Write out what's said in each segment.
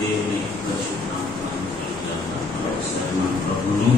దేవుని పరిశుద్ధ మరొకసారి మన ప్రభువును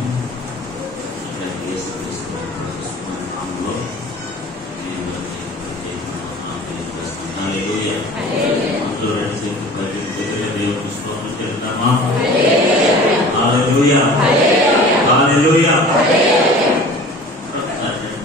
నామములో దేవుని స్తోత్రం చెల్లిద్దామా? హల్లెలూయా హల్లెలూయా.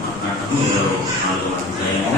మాట్లాడటము 24వ అధ్యాయము,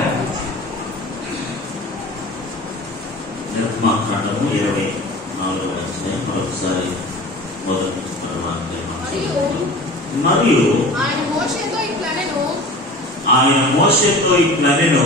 నిర్గమాకాండము 24వ అధ్యాయం మరొకసారి మొదటి మరియు ఆయన మోషేతో ఇట్లనెను,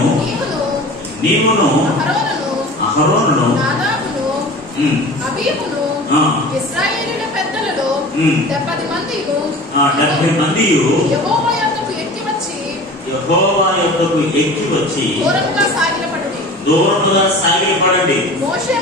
నీవును అహరోనును ఇశ్రాయేలీయుల పెద్దలలో 70 మంది యెహోవా యొద్దకు ఎక్కి వచ్చి దూరముగా సాగిలపడండి. మోషే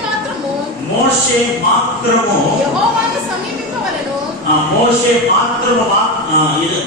మాత్రము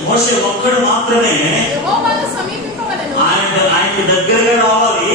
మోషే ఒక్కడు మాత్రమే ఆయన దగ్గరగా రావాలి.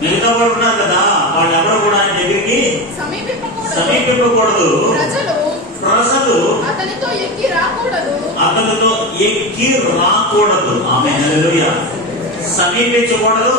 మిగతా వాళ్ళు ఉన్నారు కదా, వాళ్ళు ఎవరు కూడా ఆయన దగ్గరికి సమీపింపకూడదు. ప్రజలు అతనితో ఎక్కి రాకూడదు. ఆమె హల్లెలూయా. సమీపించకూడదు,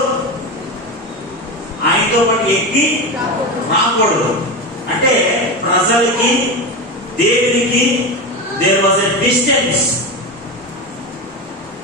ఆయనతో పాటు ఎక్కి రాకూడదు. అంటే ప్రజలకి దేవునికి దేర్ వాజ్ ఎ డిస్టెన్స్.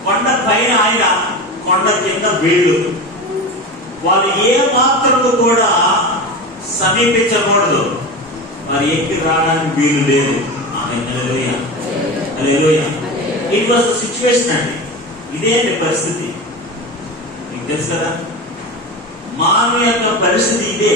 కొండ పైన ఆయన, కొండ కింద వీళ్ళు. వాళ్ళు ఏ మాత్రము కూడా సమీపించకూడదు, వారు ఎక్కి రావడానికి వీలు లేదు. ఆమె హల్లెలూయా హల్లెలూయా. ఇట్ వాజ్ ద సిచ్యువేషన్ అండి. ఇదే అండి పరిస్థితి. మీకు తెలుసు కదా, మానవ యొక్క పరిస్థితి ఇదే.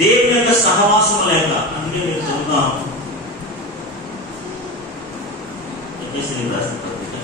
దేవుని యొక్క సహవాసం లేక. అందుకే నేను చదువుతాను, రాసిన పత్రిక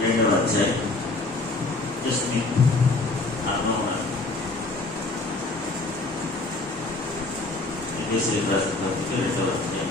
2వ అధ్యాయం. జస్ట్ మీకు అర్థం ఉన్నారు. రాసిన పత్రిక 2వ అధ్యాయం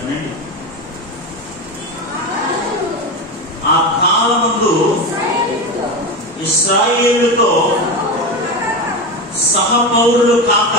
అనండి. ఆ కాలమందు ఇశ్రాయేలుతో సహపౌరులు కాక,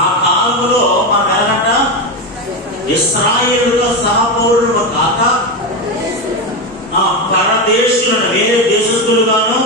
ఆ కాలములో మనం ఎలాగంట, ఇశ్రాయేలుతో సహపౌరులు కాక పరదేశులను, వేరే దేశస్తులుగాను,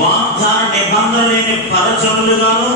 వాగ్దాన నిబంధన లేని పరజనులుగాను,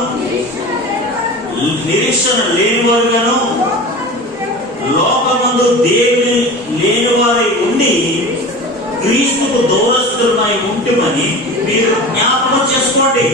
నిరీక్షణ లేనివారుగాను, లోకమందు దేవుని లేనివారై ఉండి క్రీస్తుకు దూరస్తులమై ఉంటుమని మీరు జ్ఞాపకం చేసుకోండి.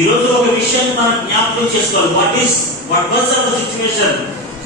ఈరోజు ఒక విషయాన్ని మనం జ్ఞాపకం చేసుకోవాలి. What was hour situation?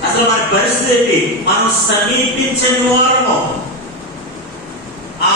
అసలు మన పరిస్థితి ఏంటి? మనం సమీపించని వారము, ఆ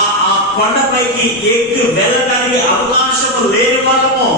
కొండపైకి ఎక్కి వెళ్ళడానికి అవకాశం లేని వాళ్ళము.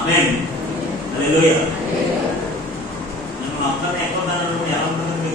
ఆమేన్ హల్లెలూయా. నేను అందరినీ ఎక్కువ ఎలా ఉంటుందండి?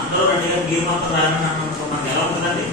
అందరూ రండి కానీ మీరు మాత్రం రాయని అనుకో, మనకు ఎలా ఉంటుందండి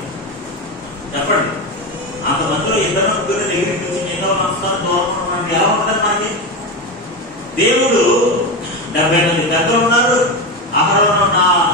చెప్పండి? అంతమందిలో ఇద్దరు ముగ్గురు దగ్గరికి వచ్చి ఏదో నమస్కారం దూరం మనకి ఎలా ఉంటుంది? మనకి దేవుడు 70 మంది పెద్దలు ఉన్నారు, అహరోను,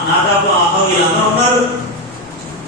నాదాబు, అహో వీళ్ళందరూ ఉన్నారు.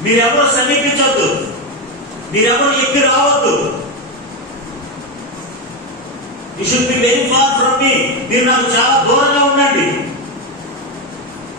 మీరెవరు సమీపించొద్దు, మీరెవరు ఎక్కి రావద్దు. You should be very far from me. మీరు నాకు చాలా దూరంగా ఉండండి.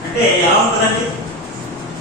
అంటే ఎలా ఉంటుందండి?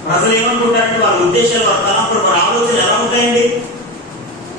ప్రజలు ఏమనుకుంటారంటే, వాళ్ళ ఉద్దేశాలు, వాళ్ళ తలంపులు, వాళ్ళ ఆలోచనలు ఎలా ఉంటాయండి?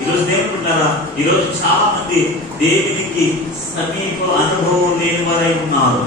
ఈరోజు ఏమనుకుంటారా? ఈరోజు చాలా మంది దేవునికి సమీప అనుభవం లేని వారై ఉన్నారు.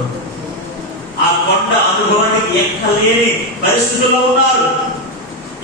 ఆ కొండ అనుభవానికి ఎక్కలేని పరిస్థితుల్లో ఉన్నారు.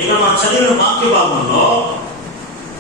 ఇక్కడ మనం చదివిన వాక్య భాగంలో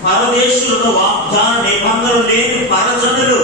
పరదేశులను, వాగ్దాన నిబంధన లేని పరజనులు,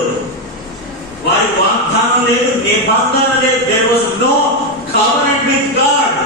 వారికి వాగ్దానం లేదు, నిబంధన లేదు. There was no covenant with God.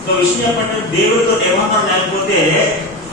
ఒక విషయం చెప్పండి, దేవుడితో నిబంధన లేకపోతే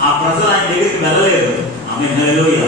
ఆ ప్రజలు ఆయన దగ్గరికి వెళ్ళలేదు. ఆమేన్ హల్లెలూయా.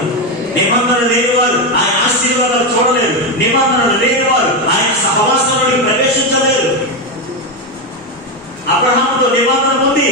నిబంధన లేనివారు ఆయన ఆశీర్వాదాలు చూడలేదు. నిబంధనలు లేనివారు ఆయన సహవాసంలోకి ప్రవేశించలేదు. అబ్రహాముతో నిబంధన ఉంది,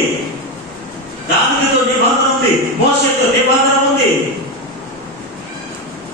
దావీదుతో నిబంధన ఉంది, మోషేతో నిబంధన ఉంది,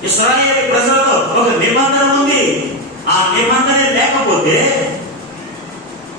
ఇశ్రాయేలు ప్రజలతో ఒక నిబంధన ఉంది. ఆ నిబంధన లేకపోతే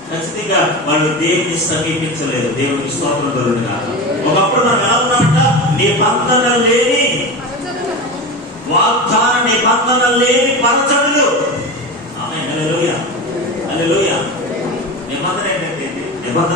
ఖచ్చితంగా వాళ్ళు దేవుని సమీపించలేదు. దేవునికి స్తోత్రం కలుగును గాక. ఒకప్పుడు మనం ఎలా ఉన్నామంట, నిబంధన లేని వాగ్దాన నిబంధన లేని పరచడులు. ఆమేన్. హల్లెలూయా, హల్లెలూయా. నిబంధన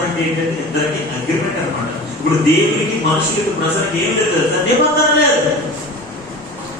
అంటే ఏంటంటే ఇద్దరికి అగ్రిమెంట్ అనమాట. ఇప్పుడు దేవునికి మనుషులకి ప్రజలకు ఏం లేదు తెలుసా, నిబంధన లేదు.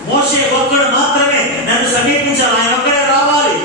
మోషే ఒక్కడు మాత్రమే నన్ను సమీపించాలి, ఆయన ఒక్కడే రావాలి,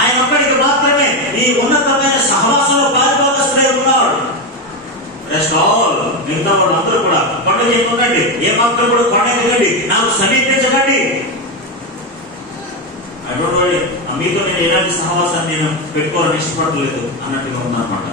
ఆయన ఒక్కడికి మాత్రమే ఈ ఉన్నతమైన సహవాసంలో పాల్గొనవలసినై ఉన్నాడు. రెస్ట్ ఆల్ మిగతా వాళ్ళు అందరూ కూడా కొండ చేయకండి, ఏ మాత్రం కూడా కొండ ఎక్కకండి, నాకు సమీపించకండి. అటువంటి మీతో నేను ఎలాంటి సహవాసాన్ని నేను పెట్టుకోవాలని ఇష్టపడలేదు అన్నట్టుగా ఉందన్నమాట.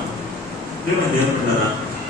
ప్రియమైన దేవుని బిడ్డలారా,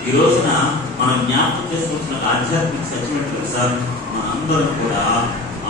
ఈ రోజున మనం జ్ఞాపకం చేసుకుంటున్న ఆధ్యాత్మిక సత్యం సార్, మనందరం కూడా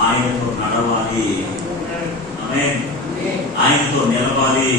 ఆయనతో నడవాలి, ఆమేన్, ఆయనతో నిలవాలి,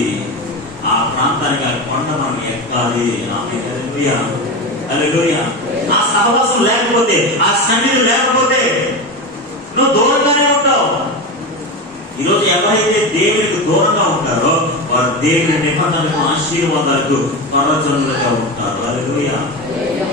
ఆ ప్రాంతానికి ఆ కొండ మనం ఎక్కాలి. ఆమేన్. హల్లెలూయా, హల్లెలూయా. ఆ సహవాసం లేకపోతే, ఆ సన్నిధి లేకపోతే నువ్వు దూరంగానే ఉంటావు. ఈరోజు ఎవరైతే దేవునికి దూరంగా ఉంటారో వారు దేవుని నిబంధనలకు ఆశీర్వాదాలకు పరజనులుగా ఉంటారు. హల్లెలూయా,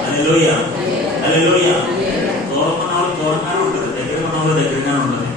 హల్లెలూయా, హల్లెలూయా. దూరంగా దూరంగానే ఉంటుంది, దగ్గరగా ఉన్న వాళ్ళు దగ్గరగానే ఉంటుంది.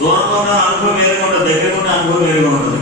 దూరంగా ఉన్న అనుభవం వేరుగా ఉంటుంది, దగ్గరగా ఉన్న అనుభవం వేరుగా ఉంటుంది.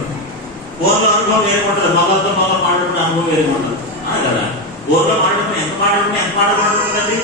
ఊర్లో అనుభవం వేరుగా ఉంటుంది, మగలతో మగలు మాట్లాడుకునే అనుభవం వేరుగా ఉంటుంది కదా. ఊర్లో మాట్లాడుకుని ఎంత మాట్లాడుకుంటుందండి,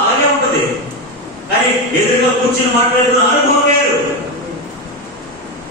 అలాగే ఉంటుంది. కానీ ఎదురుగా కూర్చుని మాట్లాడుకున్న అనుభవం వేరు,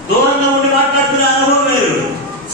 దూరంగా ఉండి మాట్లాడుతున్న అనుభవం వేరు,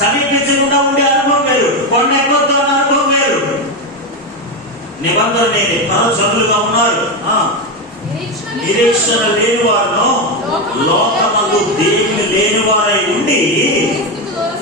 సమీపించకుండా ఉండే అనుభవం వేరు, కొండ ఎక్కువతో ఉన్న అనుభవం వేరు. నిబంధన లేని పరజనులుగా ఉన్నారు. నిరీక్షణ లేని వారును లోకమందు దేవుని లేని వారై ఉండి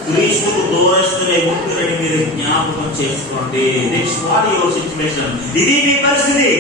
క్రీస్తుకు దూరస్తులై ఉంటురని మీరు జ్ఞాపకం చేసుకోండి. నెక్స్ట్ వాట్ యువర్ సిచ్యువేషన్, ఇది మీ పరిస్థితి.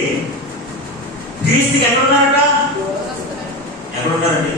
క్రీస్తుకి ఎక్కడున్నారట, ఎక్కడున్నారండి?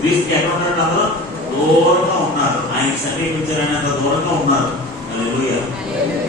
క్రీస్తుకి ఎక్కడ ఉన్నారంటే అందరూ దూరంగా ఉన్నారు, ఆయనకి సమీపించారని అంత దూరంగా ఉన్నారు. హల్లెలూయా,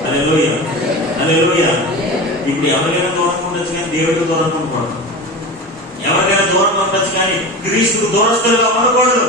హల్లెలూయా, హల్లెలూయా. ఇప్పుడు ఎవరికైనా దూరంగా ఉండొచ్చు కానీ దేవుడికి దూరంగా ఉండకూడదు. ఎవరికైనా దూరంగా ఉండొచ్చు కానీ క్రీస్తుకు దూరస్తులుగా ఉండకూడదు.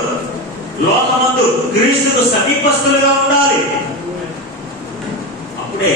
లోకమందు క్రీస్తుకు సమీపస్తులుగా ఉండాలి. అప్పుడే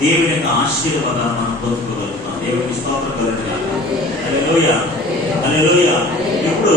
దేవుని యొక్క ఆశీర్వాదాన్ని మనం పొందుకోగలుగుతాం. దేవునికి స్తోత్రం కలుగును గాక. హల్లెలూయా, హల్లెలూయా. ఇప్పుడు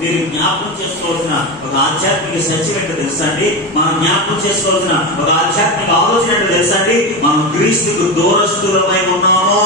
మీరు జ్ఞాపకం చేసుకోవాల్సిన ఒక ఆధ్యాత్మిక సత్యం ఏంటో తెలుసా అండి? మనం జ్ఞాపకం చేసుకోవాల్సిన ఒక ఆధ్యాత్మిక ఆలోచన ఏంటో తెలుసా అండి? మనం క్రీస్తుకు దూరస్తులమై ఉన్నాము,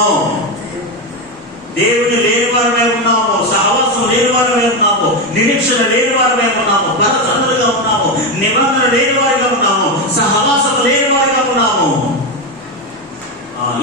దేవుని లేని వారమై ఉన్నాము, సహవాసం లేని వారమై ఉన్నాము, నిరీక్షణ లేని వారమై ఉన్నాము, పరసంతులుగా ఉన్నాము, నిబంధన లేని వారిగా ఉన్నాము, సహవాసం లేని వారిగా ఉన్నాము.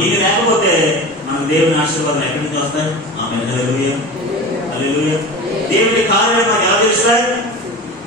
ఇది లేకపోతే మనకు దేవుని ఆశీర్వాదం ఎక్కడి నుంచి వస్తాయి? ఆమేన్. హల్లెలూయా, హల్లెలూయా. దేవుని కార్యాలు మనకు ఎలా తెలుస్తాయి?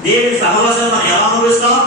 దేవుని సహవాసాన్ని మనం ఎలా అనుభవిస్తాం?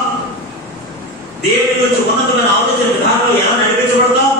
దేవుని గురించి ఉన్నతమైన ఆలోచన విధానంలో ఎలా నడిపించబడతాం?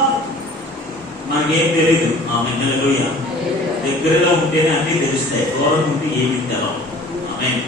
మనకేం తెలియదు. ఆమేన్. హల్లెలూయా. దగ్గరగా ఉంటేనే అన్ని తెలుస్తాయి, దూరం ఉంటే ఏమి తెలవు. ఆమేన్.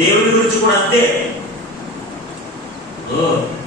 దేవుని గురించి కూడా అంతే.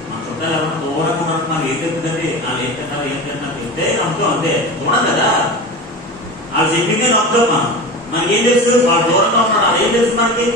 మన చుట్టాలు ఎవరైనా దూరంగా ఉన్నట్టు మనకు ఏం తెలుస్తుందండి? వాళ్ళు ఏం తింటారు, ఏం తింటారు చెప్తే నమ్ముతాం, అంతే. చూడం కదా, వాళ్ళు చెప్పిందే నమ్ముతాం. మనకేం తెలుసు? వాళ్ళు దూరంగా ఉన్నాడు, వాళ్ళు ఏం తెలుసు మనకి?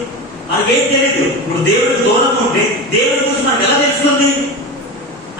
మనకేం తెలియదు. ఇప్పుడు దేవుడికి దూరంగా ఉంటే దేవుడి గురించి మనకు ఎలా తెలుస్తుంది?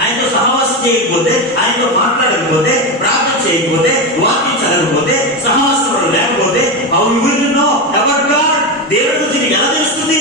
ఆయనతో సహవాసం చేయకపోతే, ఆయనతో మాట్లాడకపోతే, ప్రార్థన చేయకపోతే, వాక్యం చదవకపోతే, సహవాసంలో లేకపోతే how you will know about God? దేవుడి గురించి నీకు ఎలా తెలుస్తుంది?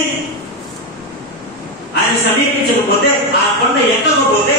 ఆయన సమీపించకపోతే, ఆ కొండ ఎక్కకపోతే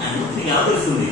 ఆయన గురించి నీకు ఎలా తెలుస్తుంది?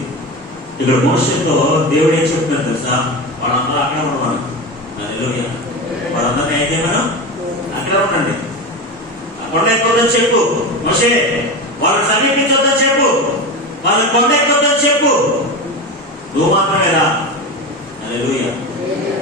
ఇక్కడ మోషేతో దేవుడు ఏం చెప్తున్నారు తెలుసా? వాళ్ళందరూ అక్కడ ఉండమని. హల్లెలూయా. వాళ్ళందరినీ అయితే మనం అక్కడ ఉండండి. ఆ కొండ ఎక్కువదని చెప్పు మోషే, వాళ్ళని సమీపించొద్దని చెప్పు, వాళ్ళ కొండ ఎక్కువద్దని చెప్పు, నువ్వు మాత్రమే రా. హల్లెలూయా,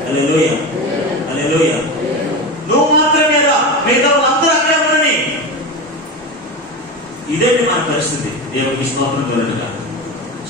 హల్లెలూయా, హల్లెలూయా. నువ్వు మాత్రమే రా, మిగతా వాళ్ళందరూ అక్కడే ఉండని. ఇదేంటి మన పరిస్థితి? దేవునికి స్తోత్రం కలుగును గాక.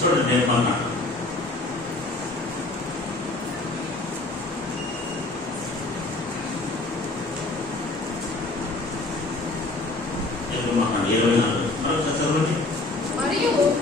చూడండి, నేను అన్నాను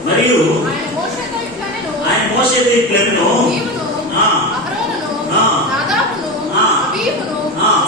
మరియు ఆయన మోషేతో ఇట్లనెను,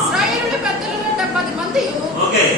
ఇశ్రాయేలు పెద్దలలో 70 మంది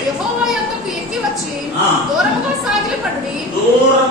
యెహోవా యొద్దకు ఎక్కి వచ్చి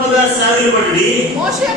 మౌనముగా సాగిలపడి మోషే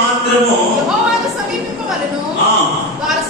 మాత్రము యెహోవాను సమీపింపవలెను, వారు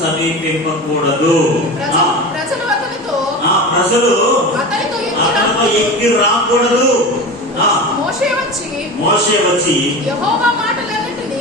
సమీపింపకూడదు. ప్రజలు అతనితో ఎక్కి రాకూడదు. మోషే వచ్చి యెహోవా మాటలన్నిటినీ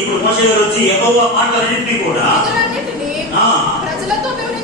ఇప్పుడు మోషే గారు వచ్చి యెహోవా మాటలన్నిటినీ కూడా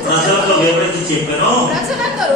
ప్రజలతో వివరించి చెప్పాను.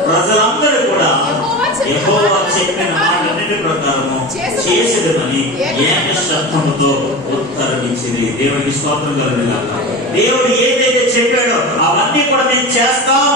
ప్రజలందరూ కూడా యెహోవా చెప్పిన మాటలన్నిటి ప్రకారము చేసేదమని ఏక శబ్దముతో ఉత్తరమిచ్చింది. దేవునికి స్తోత్రం కలుగుగాక. దేవుడు ఏదైతే చెప్పాడో అవన్నీ కూడా మేము చేస్తాం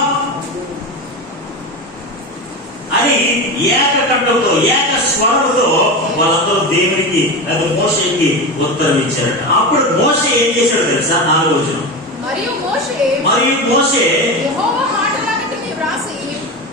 అని ఏక కంఠంతో ఏక స్వరముతో వాళ్ళందరూ దేవునికి లేదా మోషేకి ఉత్తరం ఇచ్చారట. అప్పుడు మోషే ఏం చేశాడో తెలుసా? 4వ వచనం. మరియు మోషే యెహోవా మాటలన్నిటిని వ్రాసి.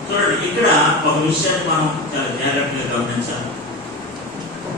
చూడండి, ఇక్కడ ఒక విషయాన్ని మనం చాలా జాగ్రత్తగా గమనించాలి.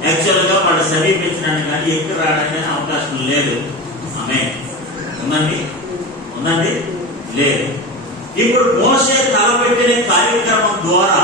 యాక్చువల్ గా వాళ్ళు సమీపించడానికి కానీ ఎక్కువ రావడానికి అవకాశం లేదు. ఆమేన్. ఉందండి లేదు. ఇప్పుడు మోషే తలపెట్టిన కార్యక్రమం ద్వారా,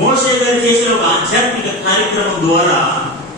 మోషే గారు చేసిన ఒక ఆధ్యాత్మిక కార్యక్రమం ద్వారా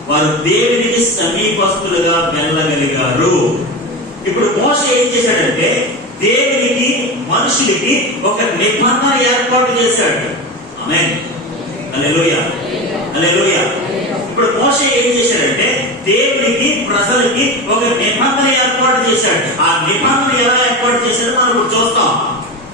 వారు దేవునికి సమీపస్తులుగా వెళ్ళగలిగారు. ఇప్పుడు మోషే ఏం చేశాడంటే దేవునికి మనుషులకి ఒక నిబంధన ఏర్పాటు చేశాడు. ఆమేన్. హల్లెలూయా, హల్లెలూయా. ఇప్పుడు మోషే ఏం చేశాడంటే దేవునికి ప్రజలకి ఒక నిబంధన ఏర్పాటు చేశాడు. ఆ నిబంధన ఎలా ఏర్పాటు చేశాడో మనం ఇప్పుడు చూస్తాం.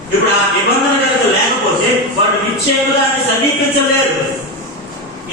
ఇప్పుడు ఆ నిబంధన కనుక లేకపోతే వాడు నిశ్చయంగా దాన్ని సమీపించలేరు.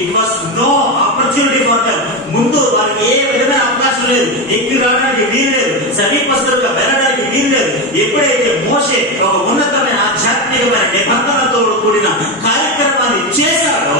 It was no opportunity for them. ముందు వారికి ఏ విధమైన అవకాశం లేదు, ఎక్కి రావడానికి వీలు లేదు, సమీపస్తులుగా వెళ్ళడానికి వీలు లేదు. ఎప్పుడైతే మోషే ఒక ఉన్నతమైన ఆధ్యాత్మికమైన నిబంధనతో కూడిన కార్యక్రమాన్ని చేశాడో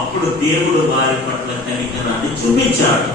అప్పుడు దేవుడు వారి పట్ల కనికరాన్ని చూపించాడు.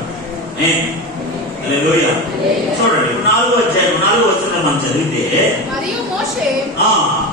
హల్లెలూయా. చూడండి, 4వ అధ్యాయం 4వ వచనం మనం చదివితే, మరియు మోషే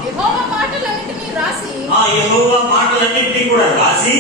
యెహోవా మాటలన్నిటిని రాసి, యెహోవా మాటలన్నిటినీ కూడా రాసి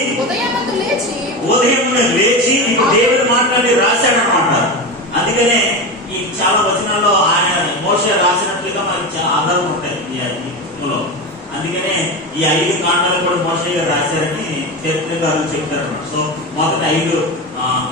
ఉదయమున లేచి ఇప్పుడు దేవుడి మాటలన్నీ రాశాడనమాట. అందుకనే ఈ చాలా వచనాల్లో ఆయన మోషే రాసినట్లుగా మనకి ఆధారం ఉంటాయి ఈ పుస్తకంలో. అందుకనే ఈ 5 కాండాలు కూడా మోషే గారు రాశారని చరిత్రకారులు చెప్తారన్నమాట. సో మొదట 5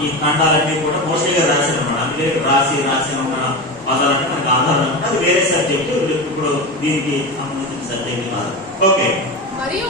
ఈ కాండాలన్నీ కూడా మోషే గారు రాశారన్నమాట. అందుకే రాసి ఉన్న పదాలంటే మనకు ఆధారం. అది వేరే సబ్జెక్టు, ఇప్పుడు దీనికి సంబంధించిన సబ్జెక్ట్ కాదు. ఓకే. మరియు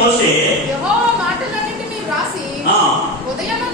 మోషే యెహోవా మాటలన్నిటిని రాసి ఉదయమున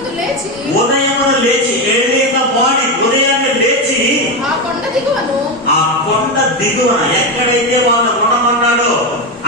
లేచి ఎర్లీ ఇన్ ద మార్నింగ్, ఉదయాన్నే లేచి ఆ కొండ దిగువన ఎక్కడైతే వాళ్ళు ఉండమన్నాడో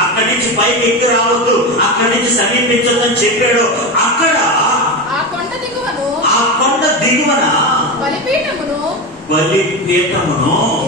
అక్కడి నుంచి పైకి ఎక్కి రావద్దు, అక్కడి నుంచి సమీపించొద్దని చెప్పాడో అక్కడ ఆ కొండ దిగువన బలిపీఠమును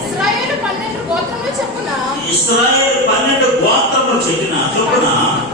ఇశ్రాయేలు 12 గోత్రముల చొప్పున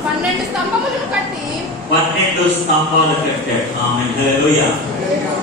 12 స్తంభములను కట్టి 12 స్తంభాలు కట్టాడు. ఆమేన్. హల్లెలూయా,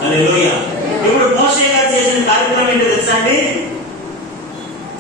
హల్లెలూయా. ఇప్పుడు మోషే గారు చేసిన కార్యక్రమం ఏంటో తెలుసా అండి?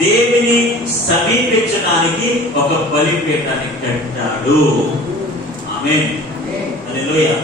దేవుని సమీపించడానికి ఒక బలిపీఠాన్ని కట్టాడు. ఆమేన్. హల్లెలూయా.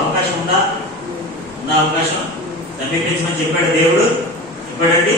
అవకాశం ఉందా? అవకాశం సమీపించమని చెప్పాడు దేవుడు? చెప్పాడండి.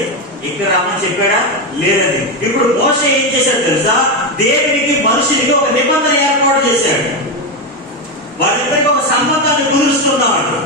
ఇక్కడ రామని చెప్పాడా? లేదండి. ఇప్పుడు మోషే ఏం చేశాడు తెలుసా? దేవునికి మనుషులకి ఒక నిబంధన ఏర్పాటు చేశాడు. వాళ్ళిద్దరికి ఒక సంబంధాన్ని కుదురుస్తున్నాడు.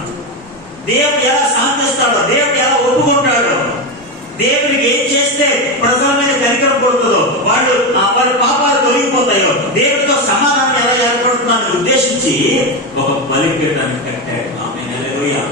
దేవుడు ఎలా శాంతిస్తాడో, దేవుడు ఎలా ఒప్పుకుంటాడో, దేవునికి ఏం చేస్తే ప్రజల మీద కనికరం పడుతుందో, వారి పాపాలు తొలగిపోతాయో, దేవుడితో సమాధానం ఎలా ఏర్పడుతుందని ఉద్దేశించి ఒక బలిపీఠాన్ని కట్టాడు. ఆమేన్. హల్లెలూయా,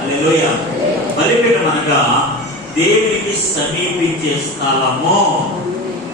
హల్లెలూయా. బలిపీఠం అనగా దేవునికి సమీపించే స్థలము.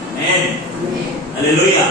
ఆమేన్. హల్లెలూయా.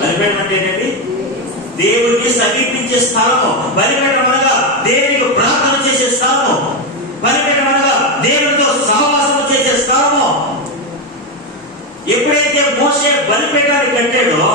బలిపీఠం అంటే ఏంటండి? దేవుడికి సమీపించే స్థలము. బలిపీఠం అనగా దేవునికి ప్రార్థన చేసే స్థలము. బలిపీఠం అనగా దేవుడితో సహవాసం చేసే స్థలము. ఎప్పుడైతే మోషే బలిపీఠాన్ని కట్టాడో,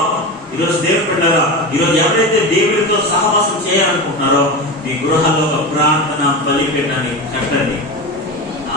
ఈరోజు దేవుడు పెట్టారా, ఈరోజు ఎవరైతే దేవుడితో సహవాసం చేయాలనుకుంటున్నారో మీ గృహాల్లో ఒక ప్రార్థన బలిపీఠాన్ని కట్టండి.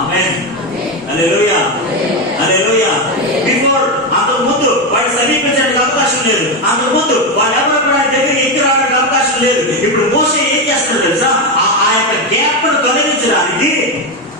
ఆమేన్. హల్లెలూయా, హల్లెలూయా. బిఫోర్ అంతకు ముందు వాడు సమీపించడానికి అవకాశం లేదు. అంతకు ముందు వాళ్ళు ఎవరు కూడా దగ్గరికి ఎక్కి రావడానికి అవకాశం లేదు. ఇప్పుడు మోషే ఏం చేస్తాడు తెలుసా? ఆ యొక్క గ్యాప్ ను తొలగించడానికి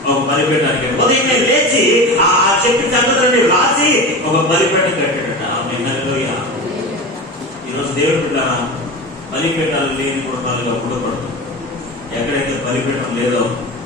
ఒక బలిపీఠానికి ఉదయమే లేచి ఆ చెప్పిన సంగతులన్నీ రాసి ఒక బలిపీఠం కట్టాడట. ఆమేన్. హల్లెలూయా. ఈరోజు దేవుడు బిడ్డలారా, బలిపీఠాలు లేని కుటుంబాలుగా పుట్టకూడదు. ఎక్కడైతే బలిపీఠం లేదో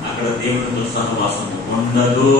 అక్కడ దేవుడితో సహవాసం ఉండదు.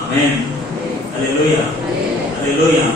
ఆమేన్. హల్లెలూయా, హల్లెలూయా.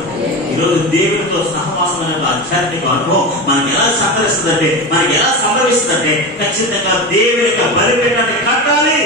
ఈరోజు దేవుడితో సహవాసం అనే ఆధ్యాత్మిక అనుభవం మనకి ఎలా సంతరిస్తుందంటే, మనకి ఎలా సంభవిస్తుందంటే, ఖచ్చితంగా దేవుని యొక్క బలిపీఠాన్ని కట్టాలి.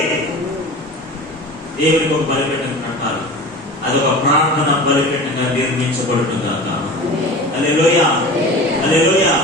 దేవునికి ఒక బలిపీఠాన్ని కట్టాలి. అది ఒక ప్రార్థన బలిపీఠంగా నిర్మించబడుతుంది కాక. హల్లెలూయా, హల్లెలూయా,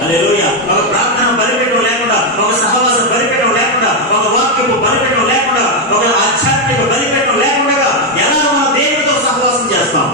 హల్లెలూయా. ఒక ప్రార్థన బలిపీఠం లేకుండా, ఒక సహవాస బలిపీఠం లేకుండా, ఒక వాక్యపు బలిపీఠం లేకుండా, ఒక ఆధ్యాత్మిక బలిపీఠం లేకుండా ఎలా మనం దేవుడితో సహవాసం చేస్తాం?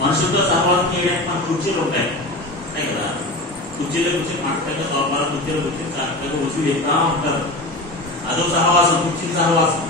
మనుషులతో సహవాసం చేయడానికి మన కుర్చీలు ఉంటాయి కదా. కుర్చీలో కూర్చొని మాట్లాడగా సోపాలు కుర్చీలో కూర్చొని చక్కగా ఉసులు చెప్తా ఉంటారు. అదో సహవాసం, కుర్చీ సహవాసం.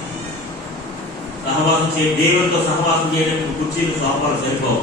సహవాసం దేవుడితో సహవాసం చేయడానికి కుర్చీలు సోపాలు సరిపోవు.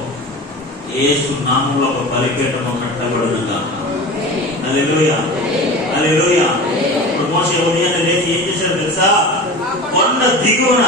యేసు నామములో ఒక బలిపీఠము కట్టబడును గాక. హల్లెలూయా, హల్లెలూయా. ఇప్పుడు మోషే ఉదయాన్నే లేచి ఏం చేశాడు తెలుసా? కొండ దిగువన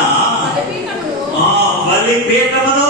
బలిపీఠమును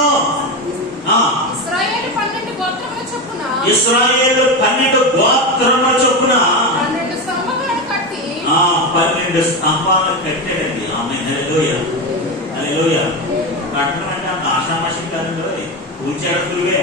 ఇశ్రాయేలు 12 గోత్రముల చొప్పున 12 స్తంభాలను కట్టాడండి. ఆమె హల్లెలూయా, హల్లెలూయా. కట్టడం అంటే అంత ఆషామాషి కాదు కదా. కూల్చేయడం సులువే,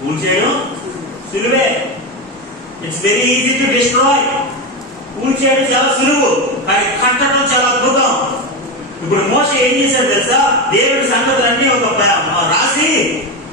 కూల్చేయడం సులువే. It's very easy to destroy. కూల్చేయడం చాలా సులువు, కానీ కట్టడం చాలా అద్భుతం. ఇప్పుడు మోషే ఏం చేశాడు తెలుసా? దేవుడి సంగతులన్నీ ఒక రాసి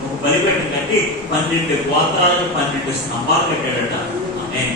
ఒక బలిపీఠం కట్టి 12 గోత్రాలకు 12 స్తంభాలు కట్టాడట. ఆమేన్.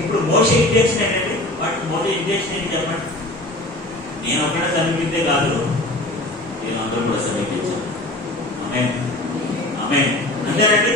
ఇప్పుడు మోషే ఇంటెన్షన్ ఏంటండి? వాటి మోషే ఇంటెన్షన్ ఏంటి చెప్పండి? నేను ఒక్కడే సమీపిస్తే కాదు, నేను అందరూ కూడా సమీపించాను. ఆమేన్, ఆమేన్. అంతేనండి.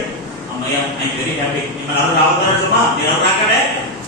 అమ్మయ్య, ఐఎమ్ వెరీ హ్యాపీ. మిమ్మల్ని ఎవరు రావుతారా సుమా? మీరు ఎవరు రాకడే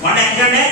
వంట ఎక్కడే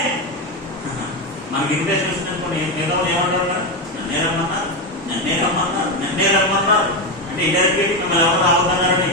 మనకి ఇన్విటేషన్ ఇస్తున్నప్పుడు ఏదో ఏమంటారు కదా, నన్నే రమ్మన్నారు, నన్నే రమ్మన్నారు, నన్నే రమ్మన్నారు అంటే ఇండైరెక్ట్ మిమ్మల్ని ఎవరు రావుతున్నారని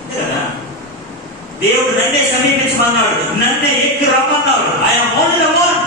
అంతే కదా. దేవుడు నన్నే సమీపించమన్నాడు, నన్నే ఎక్కి రమ్మన్నాడు. ఆయన ఓన్లీ వన్.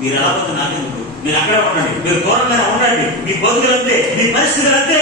మీరు ఎలా పోతే నాకెందుకు? మీరు అక్కడే ఉండండి, మీరు దూరంగానే ఉండండి, మీ బతుకులంతే, మీ పరిస్థితులు అంతే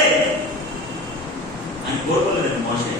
అని కోరుకోలేదండి మోషే.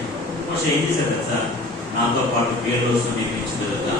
మోషే ఏం చేశాడు కదా సార్? నాతో పాటు పేరు సమీపించగలుగుతా.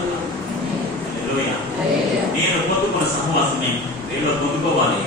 నేను పొందుకున్న సహవాసమే వీళ్ళు పొందుకోవాలి.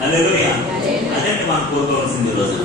హల్లెలూయా. అదంటే మనం కోరుకోవాల్సింది. రోజు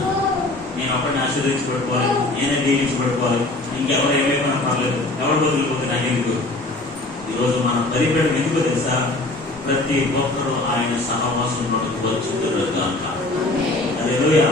నేను ఒకరిని ఆశీర్వదించబడుకోవాలి, నేనే దీవించబడుకోవాలి, ఇంకెవరు ఏమైనా పర్లేదు, ఎవరు వదిలిపోతే నాకు ఎందుకు? ఈరోజు మనం బలిపీఠం ఎందుకు తెలుసా? ప్రతి ఒక్కరూ ఆయన సహవాసంలోకి వచ్చుగాక. హల్లెలూయా.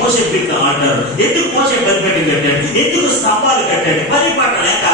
మోషే బిడ్డ అంటారు, ఎందుకు మోషే బలిపీఠం కట్టాడు? ఎందుకు స్తంభాలు కట్టాడు? బలిపీఠ లేక,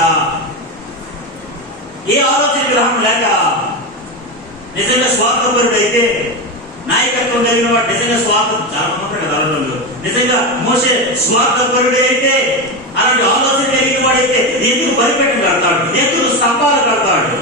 ఏ ఆలోచన గ్రహం లేక. నిజంగా స్వార్థపరుడు అయితే, నాయకత్వం కలిగిన వాడు నిజంగా స్వార్థం చాలా ఉంటారు కదా వాళ్ళు. నిజంగా మోషే స్వార్థపరుడు అయితే, అలాంటి ఆలోచన కలిగిన వాడైతే ఎందుకు బలిపీఠం కడతాడు? ఎందుకు స్తంభాలు కడతాడు?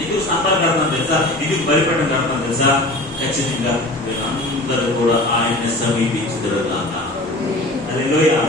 ఎందుకు స్తంభాలు కడతాను తెలుసా? ఎందుకు బలిపీఠం కడతాను తెలుసా? ఖచ్చితంగా వీళ్ళందరూ కూడా ఆయన్ని సమీపించుదురుగాక. హల్లెలూయా,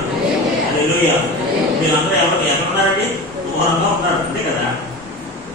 హల్లెలూయా. వీళ్ళందరూ ఎక్కడ ఉన్నారండి? దూరంగా ఉన్నారు అంతే కదా.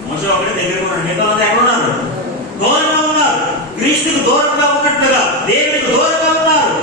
మోషే ఒకటే దగ్గర ఉన్నాడు, మిగతా అంతా ఎక్కడ ఉన్నారు? దూరంగా ఉన్నారు. క్రీస్తుకు దూరంగా ఉన్నట్లుగా దేవుడికి దూరంగా ఉన్నారు.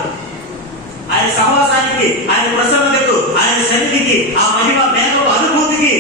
ఆయన సహవాసానికి, ఆయన ప్రసన్నతకు, ఆయన సన్నిధికి, ఆ మహిమ మేఘపు అనుభూతికి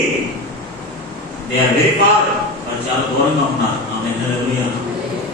దే ఆర్ వెరీ ఫార్. వాళ్ళు చాలా దూరంగా ఉన్నారు. ఆమేన్. హల్లెలూయా,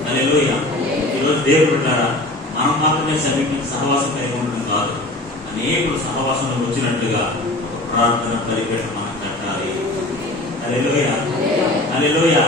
హల్లెలూయా. ఈరోజు దేవుడు ఉంటారా? మనం మాత్రమే సమీపించి సహవాసం కలిగి ఉండడం కాదు, అనేకులు సహవాసంలో వచ్చినట్లుగా ప్రార్థన బలిపీఠం మనం కట్టాలి. హల్లెలూయా, హల్లెలూయా.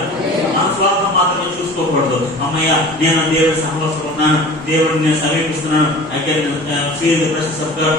మన స్వార్థం మాత్రమే చూసుకోకూడదు. అమ్మయ్య, నేను దేవుడి సహవాసం ఉన్నాను, దేవుడిని నేను సమీపిస్తున్నాను,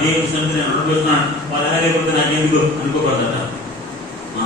దేవుడి సన్నిధి నేను అనుభవిస్తున్నాను, వాళ్ళు ఎలాగైపోతే నాకు ఎందుకు అనుకోకూడదట.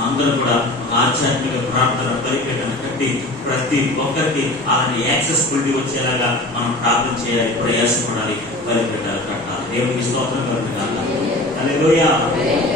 అందరూ కూడా ఆధ్యాత్మిక ప్రార్థన బలిపీఠాన్ని కట్టి ప్రతి ఒక్కరికి అలాంటి యాక్సెసిబిలిటీ వచ్చేలాగా మనం ప్రార్థన చేయాలి, ప్రయాసపడాలి, బలిపీఠాలు కట్టాలి. దేవుడికి స్తోత్రం కలుగుతుంది. హల్లెలూయా,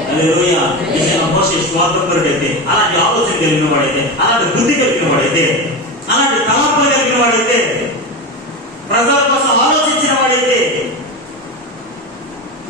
హల్లెలూయా. నిజంగా మోషే స్వార్థపరుడైతే, అలాంటి ఆలోచన కలిగిన వాడైతే, అలాంటి బుద్ధి కలిగిన వాడైతే, అలాంటి తలంపులు కలిగిన వాడైతే, ప్రజల కోసం ఆలోచించిన వాడైతే,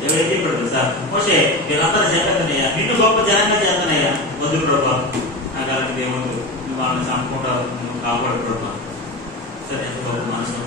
ఎవరైతే ఇప్పుడు సార్ మోషే వీళ్ళందరూ జగన్నయ్యా, నిన్ను గొప్ప జనంగా చేస్తానయ్యా, వద్దు ప్రభా, నాకు అలాంటి దేవుడు, నువ్వు వాళ్ళని చంపుకుంటావు, నువ్వు కాపాడు ప్రభా. సరే, ఎంత గొప్ప మనసు.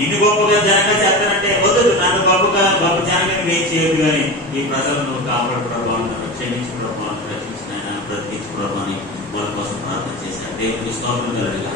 నిన్ను గొప్పగా జనంగా చేస్తానంటే వద్దు, నన్ను గొప్ప జనంగా ఏం చేయదు, కానీ ఈ ప్రజలు నువ్వు కాపాడు ప్రభావ అంటారు, క్షమించి ప్రభావ అంటారు, రక్షించిన ఆయన బ్రతికించి ప్రభావ అని వాళ్ళ కోసం ప్రార్థన చేశారు. దేవునికి స్తోత్రం కలుగుగా.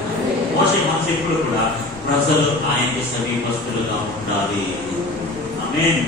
మోషే మనసు ఎప్పుడు కూడా ప్రజలు ఆయనకి సమీపస్తులుగా ఉండాలి. ఆమేన్.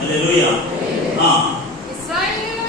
హల్లెలూయా. ఇశ్రాయేలీయులు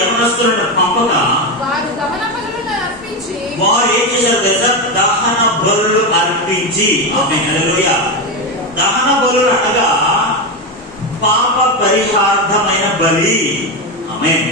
యవనస్తులను పంపగా వారు దహన బలులను అర్పించి వారు ఏం చేశారు తెలుసా? దహన బలులు అర్పించి. ఆమేన్. హల్లెలూయా. దహన బలులు అనగా పాప పరిహార్థమైన బలి. ఆమేన్.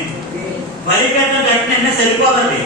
బలిపీఠం కట్టిన సరిపోదండి.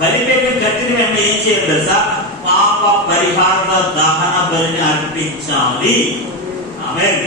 బలిపీఠం కట్టిన వెంటనే ఏం చేయాలి తెలుసా? పాప పరిహార దహన బలిని అర్పించాలి. ఆమేన్.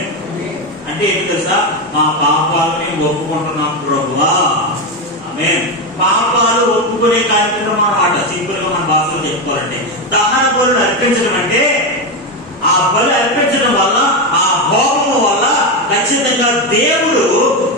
అంటే ఏంటి తెలుసా? మా పాపాలని ఒప్పుకుంటున్నాం ప్రభువా. ఆమేన్. పాపాలు ఒప్పుకునే కార్యక్రమం అన్నమాట. సింపుల్ గా మన భాషలో చెప్పుకోవాలంటే దహన బలులు అర్పించడం అంటే ఆ బలి అర్పించడం వల్ల, ఆ హోమం వల్ల ఖచ్చితంగా దేవుడు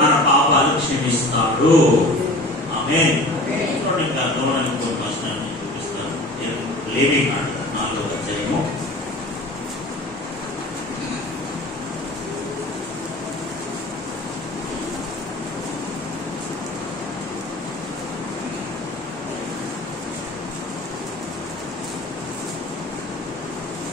మన పాపాలు క్షమిస్తాడు. ఆమేన్. ఇంకా గౌరవానికి కొన్ని వచనాన్ని చూపిస్తాను. లేవీ కాండం 4వ అధ్యాయము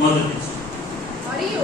1వ మరియు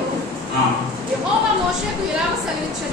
యెహోవా మోషేకు ఇలాగ సెలవిచ్చెను.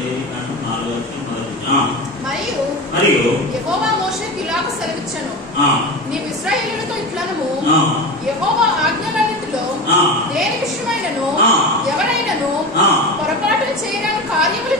లేవీ కాండం 4వ అధ్యాయం 1. మరియు యెహోవా మోషేకు ఇలాగ సెలవిచ్చెను, నీవు ఇశ్రాయేలీయులతో ఇట్లనము, యెహోవా ఆజ్ఞలన్నిటిలో దేని విషయమైనను ఎవరైనను పొరపాటున చేయరాని కార్యములు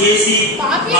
చేసి పాపి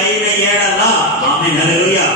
అయిన ఎడల. ఆమేన్. హల్లెలూయా.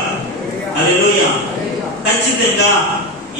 హల్లెలూయా. ఖచ్చితంగా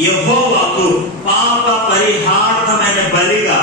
యెహోవాకు పాప పరిహార్థమైన బలిగా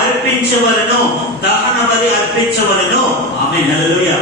అర్పించవలను, దహన బలి అర్పించవలను. ఆమేన్. హల్లెలూయా.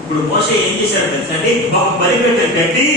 ఇప్పుడు మోషే ఏం చేశారు తెలుసండి? ఒక బలిపీఠం కట్టి,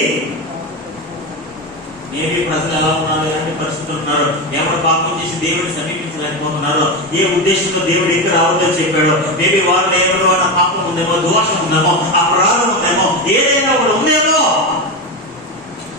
మేబీ ప్రజలు ఎలా ఉన్నారు, ఎలాంటి పరిస్థితులు ఉన్నారు, ఎవరు పాపం చేసి దేవుడిని సమీపించలేకపోతున్నారు, ఏ ఉద్దేశంతో దేవుడు ఇక్కడ రావద్దని చెప్పాడు, మేబీ వాళ్ళు ఏమో పాపం ఉందేమో, దోషం ఉందేమో, అపరాధం ఉందేమో, ఏదైనా ఒకటి ఉందేమో,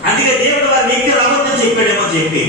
అందుకే దేవుడు వారిని ఎక్కి రావద్దని చెప్పాడేమో చెప్పి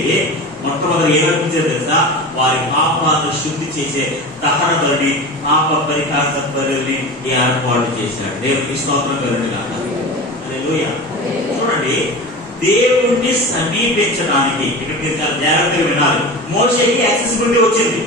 మొట్టమొదటి ఏమనిపించారు తెలుసా? వారి పాపాలను శుద్ధి చేసే దహన బలిని, పాప పరిహార బలిని ఏర్పాటు చేశాడు. దేవుడికి స్తోత్రం కలుగుగా. హల్లెలూయా. చూడండి, దేవుణ్ణి సమీపించడానికి ఇక్కడ మీరు చాలా జాగ్రత్తగా వినాలి. మోషేకి యాక్సెసిబిలిటీ వచ్చింది.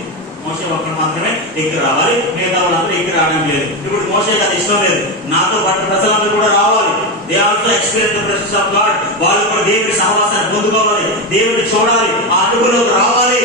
మోషే ఒక్కరు మాత్రమే ఎక్కి రావాలి, మిగతా వాళ్ళందరూ ఎక్కి రావడం లేదు. ఇప్పుడు మోషేకి అది ఇష్టం లేదు. నాతో పాటు ప్రజలందరూ కూడా రావాలి. They also experience the presence of God. వాళ్ళు కూడా దేవుడి సహవాసాన్ని పొందుకోవాలి, దేవుడిని చూడాలి, ఆ అనుభవంలోకి రావాలి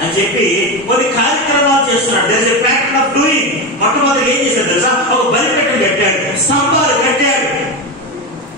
అని చెప్పి కొన్ని కార్యక్రమాలు చేస్తున్నాడు. There is a pattern of doing. మొట్టమొదటి ఏం చేశాడు తెలుసా? ఒక బలిపీఠం కట్టాడు, స్తంభాలు కట్టాడు.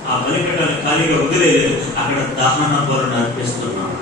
ఆ బలిపీఠాన్ని ఖాళీగా వదిలేదు, అక్కడ దహన బలులను అర్పిస్తున్నాడు.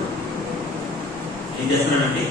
ఏం చేస్తున్నాడండి?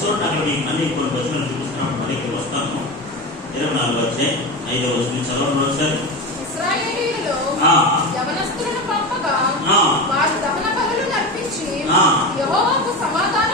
చూడండి, అక్కడ మీకు మళ్ళీ కొన్ని వచనాలు చూపిస్తున్నాం. మళ్ళీ ఇక్కడ వస్తాను. 24వ అధ్యాయం 5వ వచనం చదవండి ఒకసారి. ఇశ్రాయేలీయులు యవనస్తులను పంపగా వారు దహన బలులను అర్పించి యెహోవాకు సమాధాన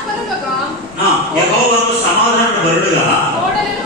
బలులుగా కోడెలను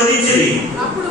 వధించిరి. అప్పుడు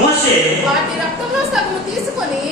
మోషే వాటి రక్తంలో సగము తీసుకొని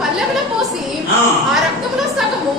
పల్లెములో పోసి ఆ రక్తంలో సగము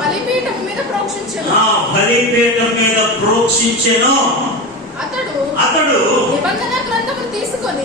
బలిపీఠం మీద ప్రోక్షించెను. అతడు నిబంధన గ్రంథమును తీసుకొని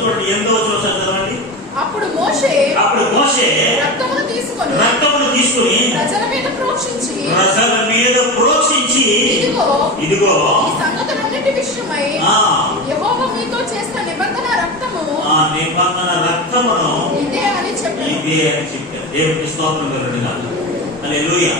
చూడండి, ఎంతో చదవండి. అప్పుడు మోషే రక్తమును తీసుకొని ప్రజల మీద ప్రోక్షించి ఇదిగో ఈ సంగతులన్నిటి విషయమై యెహోవా మీతో చేసిన నిబంధన రక్తమును ఇదే అని చెప్పారు. దేవునికి స్తోత్రం కలుగును. హల్లెలూయా.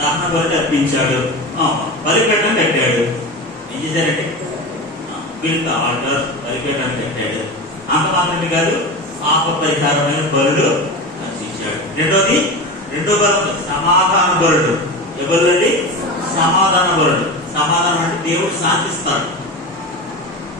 దహన బలి అర్పించాడు, బలిపీఠం కట్టాడు. ఏం చేశారంటే బిల్ట్ ఆల్టర్ బలిపీఠాన్ని కట్టాడు. అంత మాత్రమే కాదు, పాప పరిహారమైన బలులు అర్పించాడు. రెండో బలు సమాధాన బలుడు. ఏ బలు అండి? సమాధాన బలుడు. సమాధానం అంటే దేవుడు శాంతిస్తాడు,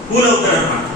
కూల్ అవుతాడు అనమాట.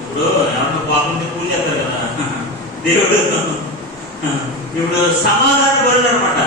ఇప్పుడు ఎవరన్నా పాపంతో కూల్ చేస్తారు కదా దేవుడు. ఇప్పుడు సమాధాన బలుడు అనమాట.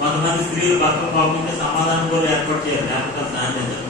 కొంతమంది స్త్రీలు భర్తలు పాపంటే సమాధానం కూడా ఏర్పాటు చేయాలి, లేకపోతే సాధించారు.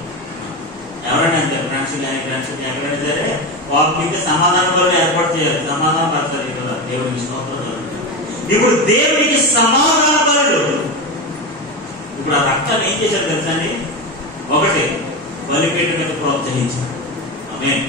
ఎవరైనా అంతే, ఫ్రెండ్స్ కానీ ఎక్కడైనా సరే పాపంటే సమాధానం కూడా ఏర్పాటు చేయాలి, సమాధానం పడతారు కదా. దేవుడికి స్తోత్రం. ఇప్పుడు దేవుడికి సమాధాన పరుడు. ఇప్పుడు ఆ రక్తాన్ని ఏం చేశాడు తెలుసా అండి? ఒకటి, బలిపీఠం మీద ప్రోత్సహించాడు. ఆమేన్,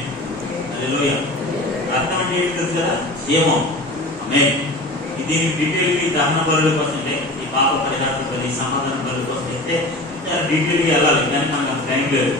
హల్లెలూయా. రక్తం అంటే ఏంటి తెలుసు కదా? క్షేమం. ఆమేన్. దీని డీటెయిల్ గా దహన బలుల కోసం అంటే ఈ పాప పరిహారం బలి, సమాధాన బలుల కోసం అయితే డీటెయిల్ గా వెళ్ళాలి, కానీ మనకు టైం లేదు.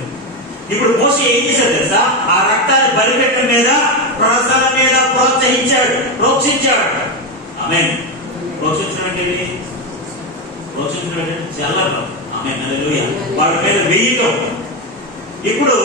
ఇప్పుడు మోషే ఏం చేశాడు తెలుసా? ఆ రక్తాన్ని బలిపీఠం మీద, ప్రజల మీద ప్రోక్షించాడు. ఆమేన్. ప్రోక్షించడం అంటే చల్లడం. ఆమేన్, హల్లెలూయా. వాళ్ళ మీద వేయటం. ఇప్పుడు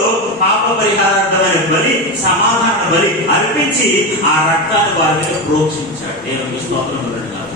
పాప పరిహారార్థమైన బలి, సమాధాన బలి అర్పించి ఆ రక్తాన్ని వారి మీద ప్రోక్షించాడు. దేవునికి స్తోత్రం కాదు.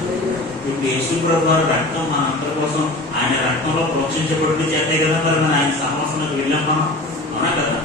ఇప్పుడు యేసు ప్రభువు రక్తం మనందరి కోసం, ఆయన రక్తంలో ప్రోక్షించబడి చేస్తే కదా మరి మనం ఆయన సమాసంలోకి వెళ్ళాం మనం, అవునా కదా?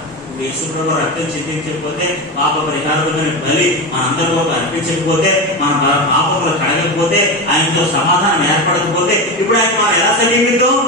యేసు ప్రభువు రక్తం చిందించకపోతే, పాప పరిహారమైన బలి మనందరి కోసం అర్పించకపోతే, మన పాపములు కడగకపోతే, ఆయనతో సమాధానం ఏర్పడకపోతే ఇప్పుడు ఆయన మనం ఎలా సమీపిద్దాం?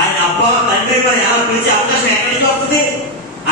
ఆయన అబ్బ తండ్రి పని ఎలా పిలిచే అవకాశం ఎక్కడి నుంచి వస్తుంది?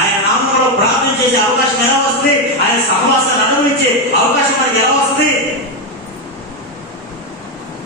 ఆయన నామంలో ప్రార్థన చేసే అవకాశం ఎలా వస్తుంది? ఆయన సహవాసాన్ని అనుభవించే అవకాశం మనకి ఎలా వస్తుంది?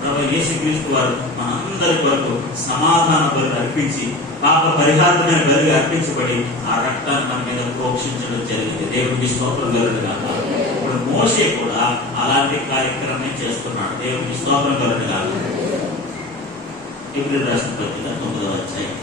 ప్రభువు యేసుక్రీస్తు వారు మనందరి కొరకు సమాధాన బలి అర్పించి, పాప పరిహారమైన బలి అర్పించబడి ఆ రక్తాన్ని మన మీద ప్రోక్షించడం జరిగింది. దేవుడికి స్తోత్రం కలుగునుగాక. ఇప్పుడు మోషే కూడా అలాంటి కార్యక్రమం చేస్తున్నాడు. దేవుడికి స్తోత్రం కలుగునుగాక. ఇప్పుడు రాసిన పత్రిక 9వ అధ్యాయం.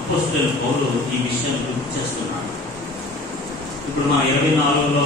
అపోస్తలుడైన పౌలు ఈ విషయాన్ని గుర్తు చేస్తున్నాడు. ఇప్పుడు మన 24వ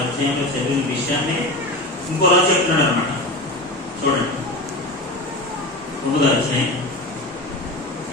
అధ్యాయంలో చదివిన విషయాన్ని ఇంకోలా చెప్తున్నాడు అనమాట. చూడండి, 9వ అధ్యాయం,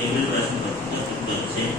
ఏప్రిల్ రాసిన పత్రిక 9వ అధ్యాయం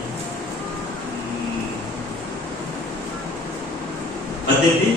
18.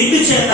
ఇందుచేత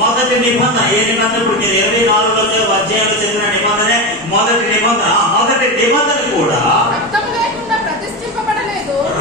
మొదటి నిబంధన, ఏ నిబంధన? ఇప్పుడు మీరు 24వ అధ్యాయంలో చదివిన నిబంధనే మొదటి నిబంధన. మొదటి నిబంధన కూడా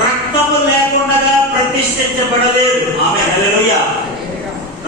రక్తము లేకుండా ప్రతిష్ఠించబడలేదు. ఆమేన్, హల్లెలూయా.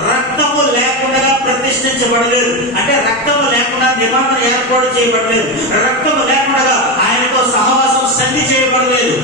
రక్తము లేకుండా ప్రతిష్ఠించబడలేదు అంటే రక్తము లేకుండా నిబంధన ఏర్పాటు చేయబడలేదు. రక్తము లేకుండా ఆయనతో సహవాసం సంధి చేయబడలేదు.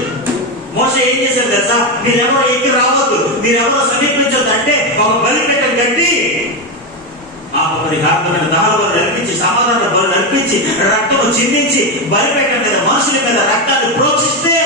మోషే ఏం చేశారు తెలుసా? మీరెవరో ఎక్కి రావద్దు, మీరెవరో సమీపించొద్దు అంటే ఒక బలిపీఠం కట్టి పాప పరిహారమైన దహన బలులు అర్పించి, సమాధాన బలులు అర్పించి, రక్తము చిందించి బలిపీఠం మీద, మనుషుల మీద రక్తాన్ని ప్రోక్షిస్తే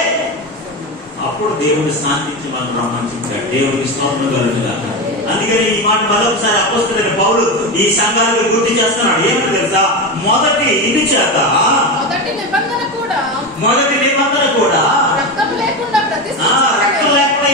అప్పుడు దేవుడు శాంతించి మనం రమ్మని చెప్పాడు. దేవుడికి స్తోత్రం కలుగునుగాక. అందుకని ఈ మాట మరొకసారి అపోస్తలుడైన పౌలు ఈ సంఘానికి గుర్తు చేస్తున్నాడు. ఏమని తెలుసా? మొదటి ఇందుచేత మొదటి నిబంధన కూడా రక్తం లేకుండా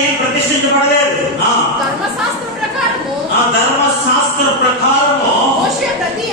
ఏం ప్రతిష్ఠించబడలేదు. ధర్మశాస్త్ర ప్రకారము మోషే ప్రతి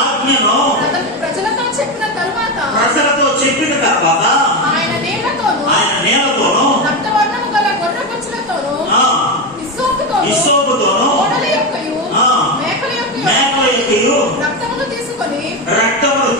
ఆజ్ఞను ప్రజలతో చెప్పిన తర్వాత ఆయన నేలతోను రక్తవర్ణము గల గొర్రె పుచ్చులతోను హిస్సోపుతోను మేకల యొక్కయు రక్తమును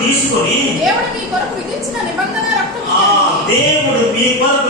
తీసుకొని దేవుడు మీ కొరకు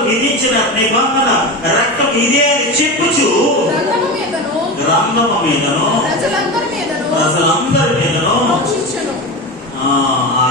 విధించిన నిబంధన రక్తం ఇదే అని చెప్పుచు గ్రంథము మీదను ప్రజలందరి మీదను ఆ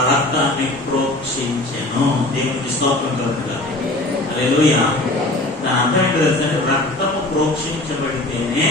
రక్తాన్ని ప్రోక్షించెను. దేవునికి స్తోత్రం కలుగునుగాక. హల్లెలూయా. దాని అర్థం ఏంటో తెలుసా? రక్తము ప్రోక్షించబడితేనే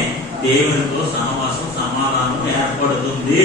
దేవునితో సహవాసం, సమాధానం ఏర్పడుతుంది.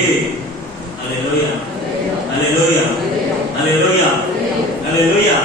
హల్లెలూయా, హల్లెలూయా, హల్లెలూయా, హల్లెలూయా.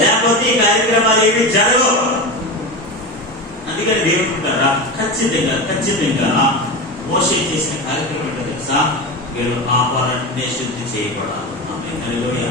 లేకపోతే ఈ కార్యక్రమాలు ఏమి జరగవు. అందుకని దేవుడు ఉంటారా? ఖచ్చితంగా మోషే చేసిన కార్యక్రమం ఏంటో తెలుసా? వీళ్ళు పాపాలన్నీ శుద్ధి చేయబడాలి. హల్లెలూయా.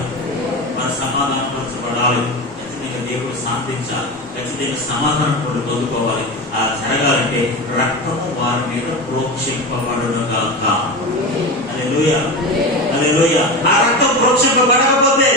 వారు సమాధానపరచబడాలి. ఖచ్చితంగా దేవుడు శాంతించాలి. ఖచ్చితంగా సమాధానం కూడా పొందుకోవాలి. అలా జరగాలంటే రక్తము వారి మీద ప్రోక్షింపబడును గాక. హల్లెలూయా, హల్లెలూయా. ఆ రక్తం ప్రోక్షింపబడకపోతే,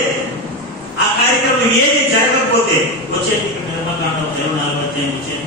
ఆ కార్యక్రమం ఏది జరగకపోతే వచ్చేది నిర్మకాండం 24వ అధ్యాయం వచ్చేది.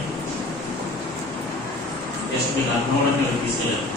మీకు అర్థమవడానికి తీసుకెళ్ళాలి.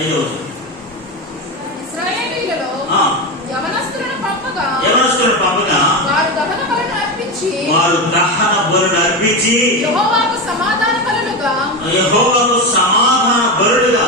5వ వచనం. ఇశ్రాయేలీయులలో యవనస్తులను పంపగా వారు దహన బలులను అర్పించి యెహోవాకు సమాధాన బలులుగా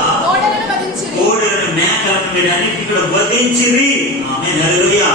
కోడెలను మేకలను వీటన్నిటిని కూడా వధించిరి. ఆమేన్, హల్లెలూయా.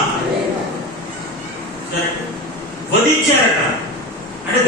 వధించారట. అంటే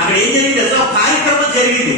అక్కడ ఏం జరిగింది? ఒక కార్యక్రమం జరిగింది.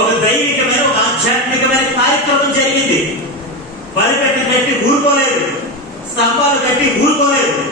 ఒక దైవికమైన, ఒక ఆధ్యాత్మికమైన కార్యక్రమం జరిగింది. బలిపెట్ట కట్టి ఊరుకోలేదు, స్తంభాలు కట్టి ఊరుకోలేదు.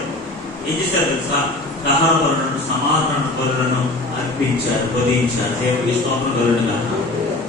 ఏం చేశారు తెలుసా? దహన బలులను, సమాధాన బలులను అర్పించారు, వధించారు. దేవుడికి స్తోత్రం కలుగునుగాక.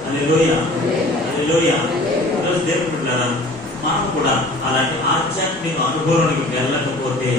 హల్లెలూయా, హల్లెలూయా. ఈరోజు దేవుడు బిడ్డలారా, మనం కూడా అలాంటి ఆధ్యాత్మిక అనుభవానికి వెళ్ళకపోతే,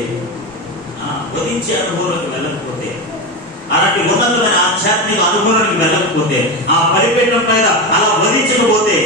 వధించే అనుభవానికి వెళ్ళకపోతే, అలాంటి ఉన్నతమైన ఆధ్యాత్మిక అనుభవానికి వెళ్ళకపోతే, ఆ బలిపీఠం మీద అలా వధించకపోతే,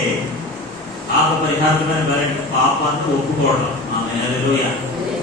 పాప పరిహారమైన బలంటే పాపాన్ని ఒప్పుకోవడం. ఆమె హల్లెలూయా.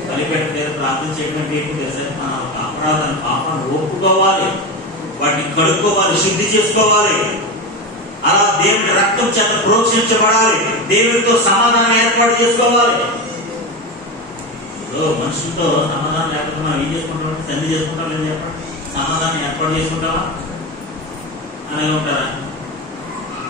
బలిపీఠం మీద ప్రార్థన చేయడం ఏంటి తెలుసా? మన అపరాధాన్ని, పాపాన్ని ఒప్పుకోవాలి, వాటిని కడుక్కోవాలి, శుద్ధి చేసుకోవాలి. అలా దేవుడి రక్తం చేత ప్రోక్షించబడాలి, దేవుడితో సమాధానం ఏర్పాటు చేసుకోవాలి. మనుషులతో సమాధానం లేకపోతే మనం ఏం చేసుకుంటాం? సంధి చేసుకుంటాం. ఏం చెప్పండి? సమాధానం ఏర్పాటు చేసుకుంటావా? అలాగే ఉంటారా?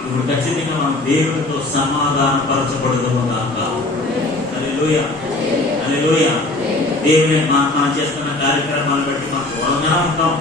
ఇప్పుడు ఖచ్చితంగా మనం దేవుడితో సమాధాన పరచబడుతాము కాక. హల్లెలూయా, హల్లెలూయా. దేవుని మనం చేస్తున్న కార్యక్రమాలను బట్టి మనం దూరంగానే ఉంటాం.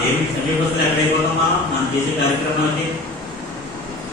దేవుడికి సమీపస్తులు ఎక్కడైపోతాం మనం చేసే కార్యక్రమాలకి.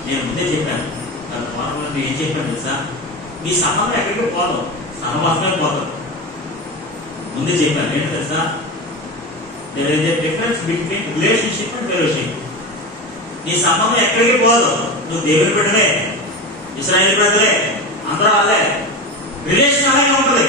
నేను ముందే చెప్పాను, గత ఏం చెప్పాను తెలుసా? మీ సంబంధం ఎక్కడికి పోదాం, సహవాసమే పోతాం. ముందే చెప్పాను ఏంటి తెలుసా? There is a difference between relationship and fellowship. నీ సంబంధం ఎక్కడికి పోదు. నువ్వు దేవుని బిడ్డలే, ఇశ్రాయేలు బిడ్డలే, అందరూ వాళ్ళే. రిలేషన్ అలాగే ఉంటుంది,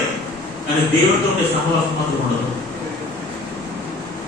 కానీ దేవుడితో ఉండే సహవాసం మాత్రం ఉండదు.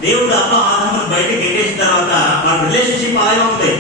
దేవుడు ఆదామును బయటకు ఎక్కేసిన తర్వాత వాళ్ళ రిలేషన్షిప్ అలాగే ఉంటాయి,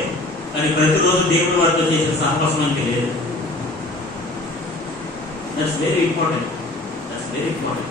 కానీ ప్రతిరోజు దేవుడు వారితో చేసిన సహవాసం అంటే లేదు. That's very important, that's very important.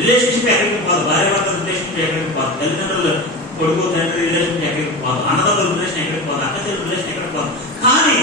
Relationship ఎక్కడికి పోదు, భార్య భర్త రిలేషన్షిప్ ఎక్కడికి పోదు, తల్లిదండ్రులు కొడుకు తండ్రి రిలేషన్ ఎక్కడికి పోదు, అన్నదమ్ముల రిలేషన్ ఎక్కడికి పోదు, అక్క చెల్లి రిలేషన్ ఎక్కడికి పోదు. కానీ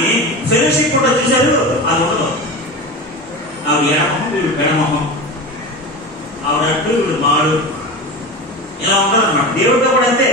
ఫెలోషిప్ కూడా చూశారు, అది ఉండదు. ఆవిడ ఎడమొహం, వీడు పెడమొహం, ఆవిడ అట్టు, వీడు మాడు, ఇలా ఉంటారు అన్నమాట. దేవుడితో కూడా అంతే.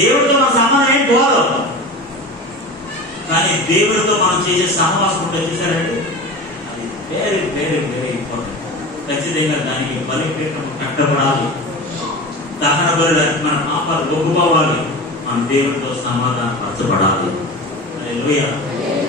దేవుడితో మన సంబంధం ఏం పోదు, కానీ దేవుడితో మనం చేసే సహవాసం ఉంటే చూసారండి, అది వెరీ వెరీ వెరీ ఇంపార్టెంట్. ఖచ్చితంగా దానికి బలిపీఠం కట్టబడాలి, దహన బలి మన పాపాలు ఒప్పుకోవాలి, మన దేవుడితో సమాధానం పరచబడాలి. హల్లెలూయా.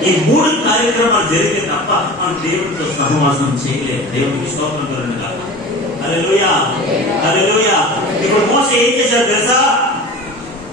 ఈ 3 కార్యక్రమాలు జరిగితే తప్ప మనం దేవుడితో సహవాసం చేయలేదు. దేవుడికి స్తోత్రం కలుగునుగాక. హల్లెలూయా, హల్లెలూయా. ఇప్పుడు మోసే ఏం చేశారు తెలుసా?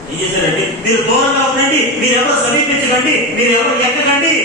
ఏం చేశారంటే, మీరు దూరంగా ఉండండి, మీరెవరు సమీపించకండి, మీరెవరు ఎక్కకండి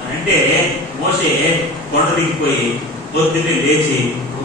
అని అంటే, మోసే కొండ దిగిపోయి పొద్దున్నే లేచి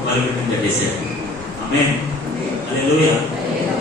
బలిపీఠం కట్టేశాడు. ఆమేన్, హల్లెలూయా.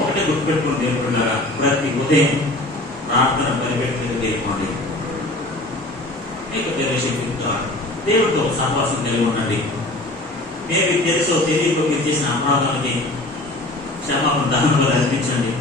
ఒకటే గుర్తుపెట్టుకుని దేవుడున్నారా, ప్రతి ఉదయం ప్రార్థన బలిపీఠం చేసుకోండి. మీకు దేవుడితో సహవాసం కలిగి ఉండండి. మేము తెలుసో తెలియకో మీరు చేసిన అపరాధాలకి క్షమాపణ, దహన బలి అర్పించండి.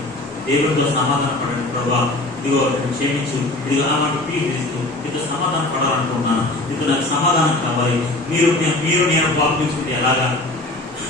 దేవుడితో సమాధానం పడండి. ప్రభా, ఇదిగో క్షమించు, ఇదిగో ఆ మాట పీడిస్తూ మీతో సమాధానం పడాలనుకుంటున్నాను, మీతో నాకు సమాధానం కావాలి. మీరు నేను బాగుంచుకుంటే ఎలాగా?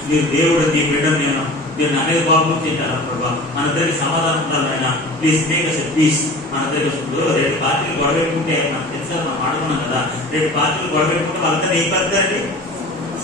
మీరు దేవుడు, నీ బిడ్డ నేను, మీరు నా మీద బాగుంటారా ప్రభా? మన దగ్గరికి సమాధానం ఉండాలి. ఆయన ప్లీజ్ మేక్ అస్ పీస్. మన దగ్గర 2 పార్టీలు గొడవ పెట్టుకుంటే మనకు తెలుసా, మనం ఆడుకున్నాం కదా, 2 పార్టీలు గొడవ పెట్టుకుంటే వాళ్ళంతా ఏం పడతారండి?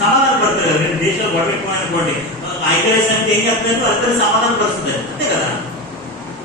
సమాధానం పడతారు కదా. 2 దేశాలు గొడవ పెట్టుకోవాలనుకోండి, ఐక్యరాజ్యానికి ఏం చెప్తారు? వాళ్ళందరూ సమాధానం పడుతుంది. అంతే కదా,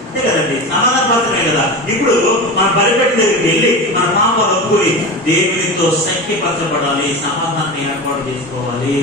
అంతే కదండి, సమాధాన పడతామే కదా. ఇప్పుడు మన బలిపీఠం దగ్గరికి వెళ్ళి మన పాపాలు ఒప్పుకొని దేవునితో సఖ్యపరచబడాలి, సమాధానాన్ని ఏర్పాటు చేసుకోవాలి.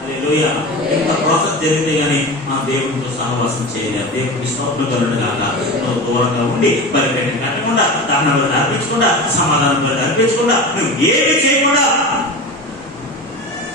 హల్లెలూయా. ఇంత ప్రాసెస్ జరిగితే గానీ మన దేవునితో సహవాసం చేయలేము. దేవుడికి స్తోత్రం కలుగునుగాక. నువ్వు దూరంగా ఉండి బలిపీఠం కట్టకుండా, దహన బలి అర్పించకుండా, సమాధానం బలి అర్పించకుండా, నువ్వు ఏమి చేయకుండా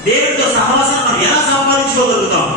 దేవుడితో సహవాసాన్ని మనం ఎలా సంపాదించుకోగలుగుతాం?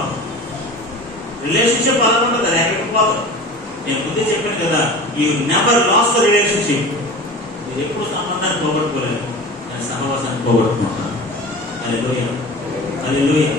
రిలేషన్షిప్ అలా ఉంటుంది కదా, ఎక్కడికి పోదు. నేను ముందే చెప్పాను కదా, you never lost the relationship. మీరు ఎప్పుడు సంబంధాన్ని పోగొట్టుకోలేదు, కానీ సహవాసాన్ని పోగొట్టుకుంటాను. Hallelujah, hallelujah.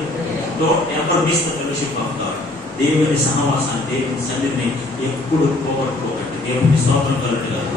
Don't ever miss the fellowship of God. దేవుని సహవాసాన్ని, దేవుని సన్నిధిని ఎప్పుడు పోగొట్టుకోకండి. దేవుని స్తోత్రం కలుగునుగాక.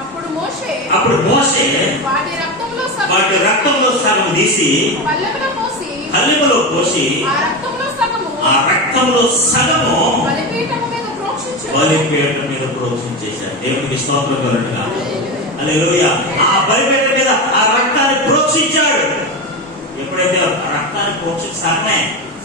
అప్పుడు మోషే వాటి రక్తంలో సగం తీసి కళ్ళెములో పోసి ఆ రక్తంలో సగము బలిపీఠం మీద ప్రోక్షించేశారు. దేవునికి స్తోత్రం కలుగునుగా. హల్లెలూయా. ఆ బలిపీఠం మీద ఆ రక్తాన్ని ప్రోక్షించాడు. ఎప్పుడైతే ఆ రక్తాన్ని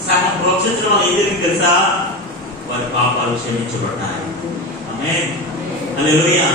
సగం ప్రోక్షించడం వల్ల ఏది తెలుసా? వారి పాపాలు క్షమించబడ్డాయి. ఆమేన్. హల్లెలూయా.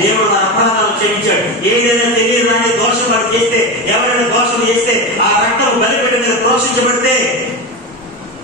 దేవుడు వారి అపరాధాలు క్షమించాడు. ఏదైనా తెలియని దోషం వాడు చేస్తే, ఎవరైనా దోషం చేస్తే ఆ రక్తం బలిపీఠం మీద ప్రోక్షించబడితే,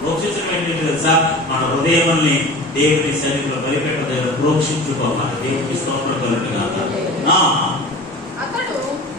ప్రోక్షించడం ఏంటి తెలుసా? మన హృదయాన్ని దేవుని సన్నిధిలో బలిపీఠం దగ్గర ప్రోక్షించుకోవాలి. దేవునికి స్తోత్రం కలుగునుగా.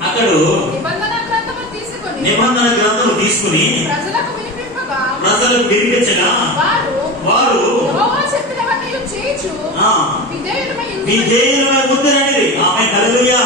అతడు నిబంధన గ్రంథము తీసుకుని ప్రజలకు వినిపించగా వారు విధేయులమై ఉందనండి. ఆమె హల్లెలూయా.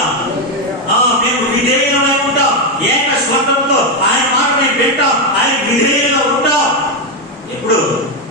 మేము విధేయులమై ఉంటాం. ఏక స్వరంతో ఆయన మాట మేము వింటాం. ఆయన విధేయులుగా ఉంటాం. ఎప్పుడు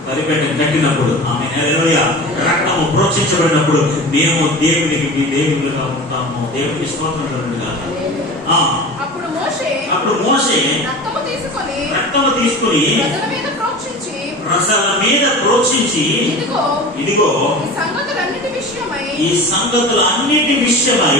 బలిపీఠం కట్టినప్పుడు, ఆమె హల్లెలూయా, రక్తము ప్రోక్షించబడినప్పుడు మేము దేవునికి విధేయులుగా ఉంటాము. దేవునికి స్తోత్రం కలుగునుగా. అప్పుడు మోషే రక్తము తీసుకుని ప్రజల మీద ప్రోక్షించి, ఇదిగో ఈ సంగతులన్నిటి విషయమై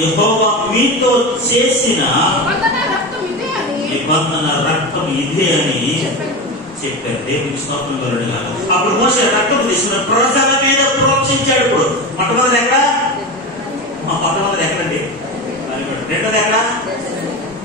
యెహోవా మీతో చేసిన నిబంధన రక్తం ఇదే అని చెప్పారు. దేవునికి స్తోత్రం కలుగునుగా. అప్పుడు మోషే రక్తం తీసుకున్న ప్రజల మీద ప్రోక్షించాడు. ఇప్పుడు మొట్టమొదటి ఎక్కడండి? రెండోది ఎక్కడ?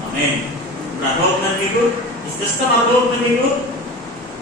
ఆమేన్. ఇప్పుడు అర్థమవుతుందండి మీకు? సిస్టమ్ అర్థమవుతుంది మీకు?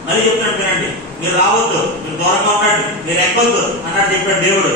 మళ్ళీ చెప్తున్నాడు వినండి. మీరు రావద్దు, మీరు దూరంగా ఉన్నాడు, మీరు ఎక్కొద్దు అన్నాడు చెప్పాడు దేవుడు.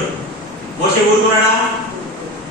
మోషే ఊరుకున్నాడా?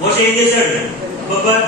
మోషే ఏం చేశాడు?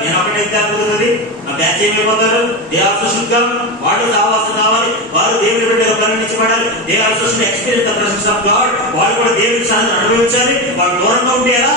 నేను ఒకటైతే కుదురుతుంది, నా బ్యాచ్ ఏమైపోతారు? They also should come. వాళ్ళు సావాసం కావాలి, వాళ్ళు దేవుడి బిడ్డలు పరిగణించబడాలి. They also should experience the presence of God. వాళ్ళు కూడా దేవుడి సన్నిధిని అనుభవించాలి. వాళ్ళు దూరంగా ఉంటే ఎలా?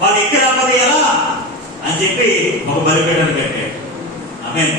వాళ్ళు ఎక్కి రాకపోతే ఎలా అని చెప్పి ఒక బలిపీఠాన్ని కట్టాడు. ఆమేన్.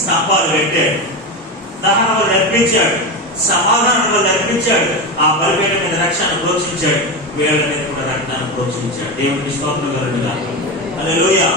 స్తంభాలు కట్టాడు, దహన వల్ల అర్పించాడు, సమాధానం వల్ల అర్పించాడు. ఆ బలిపీఠం మీద రక్షణ ప్రోక్షించాడు, వీళ్ళ మీద కూడా రక్తాన్ని ప్రోక్షించాడు. దేవునికి స్తోత్రం కలుగునుగా. హల్లెలూయా.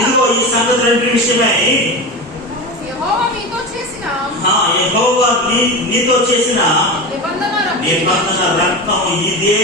ఇదిగో ఈ సంగతులన్నిటి విషయమై యెహోవా నీతో చేసిన నిబంధన రక్తం ఇదే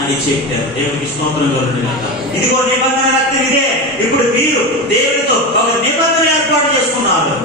అని చెప్పారు. దేవునికి స్తోత్రం కలుగునుగా. ఇదిగో నిబంధన రక్తం ఇదే. ఇప్పుడు మీరు దేవుడితో ఒక నిబంధన ఏర్పాటు చేసుకున్నారు.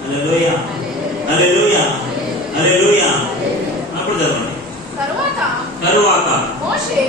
హల్లెలూయా, హల్లెలూయా, హల్లెలూయా. అప్పుడు చదవండి. తరువాత మోషే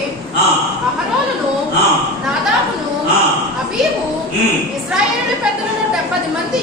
అహరోనును నాదాబును అబీహు ఇశ్రాయేలు పెద్దలను 70 మంది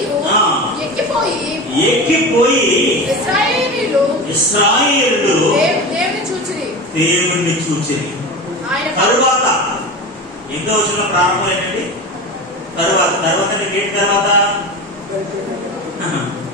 ఎక్కిపోయి ఇశ్రాయేలీయులు దేవుణ్ణి చూచిరి. తరువాత ఎంతో వచ్చిన ప్రారంభమైందండి.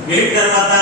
వేటి తర్వాత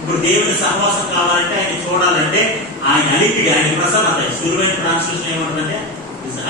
ఇప్పుడు దేవుని సహవాసం కావాలంటే, ఆయన చూడాలంటే ఆయన అలిపిడి, ఆయన ప్రసన్నత. సులువైన ట్రాన్స్లేషన్ ఏమంటుందంటే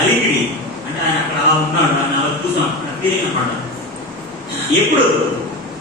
అలిపిడి అంటే ఆయన అక్కడ అలా ఉన్నాడు, ఆయన అలా చూసాం ఫీలింగ్ అనమాట. ఎప్పుడు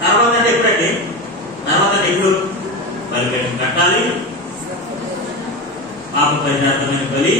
తర్వాత అంటే ఎప్పుడంటే ఎప్పుడు బలిపీఠం కట్టాలి, పాప పరిహార్థమైన బలి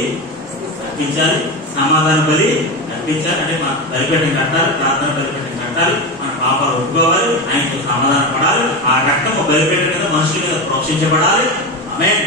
అర్పించాలి, సమాధాన బలి అర్పించాలి. అంటే మన బలిపీఠం కట్టాలి, ప్రార్థన బలిపీఠం కట్టాలి, మన పాపాలు ఒప్పుకోవాలి, ఆయనతో సమాధాన పడాలి. ఆ రక్తము బలిపీఠం మీద మనుషుల మీద ప్రోక్షించబడాలి. ఆమేన్.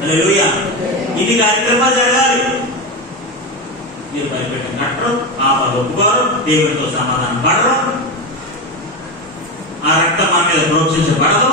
హల్లెలూయా. ఇది కార్యక్రమాలు జరగాలి. మీరు బలిపీఠం కట్టరు, పాపాలు ఒప్పుకోరు, దేవుడితో సమాధానం పడరు, ఆ రక్తం మన మీద ప్రోక్షించబడదు,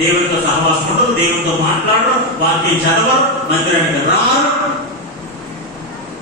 దేవుడితో సహవాసం ఉండదు, దేవుడితో మాట్లాడరు, వాక్యం చదవరు, మందిరానికి రారు.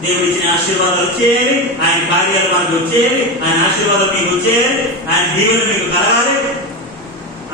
దేవుడు ఇచ్చిన ఆశీర్వాదాలు వచ్చేయాలి, ఆయన కార్యాలు మనకు వచ్చేయాలి, ఆయన ఆశీర్వాదాలు మీకు వచ్చేయాలి, ఆయన దీవెన మీకు కలగాలి.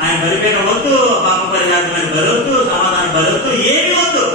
ఆయన బలిపీఠం వద్దు, పాప పరిహారమైన బలొద్దు, సమాధానం బలొద్దు, ఏమి వద్దు.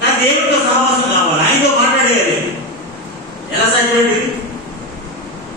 కానీ దేవుడితో సహవాసం కావాలి, ఆయనతో మాట్లాడేయాలి. ఎలా సాధ్యమండి?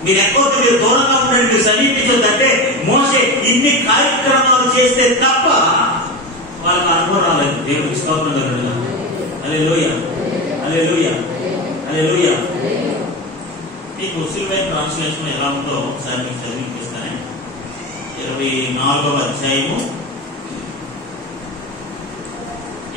మీరు ఎక్కొద్దు, మీరు దూరంగా ఉండండి, మీరు సమీపించొద్దు అంటే మోషే ఇన్ని కార్యక్రమాలు చేస్తే తప్ప వాళ్ళకి అనుభవం రాలేదు. దేవుడికి స్తోత్రం కలుగునుగా. హల్లెలూయా, హల్లెలూయా, హల్లెలూయా. మీకు సులువైన ట్రాన్స్లేషన్ ఎలా ఉందో ఒకసారి మీకు చదివిపిస్తానే. 24వ అధ్యాయము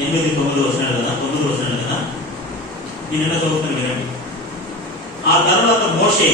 8-9 వస్తున్నాడు కదా, 9 నేను చదువుతాను వినండి. ఆ తర్వాత మోషే,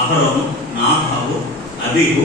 అహరోను, నాదాబు, అబీహు,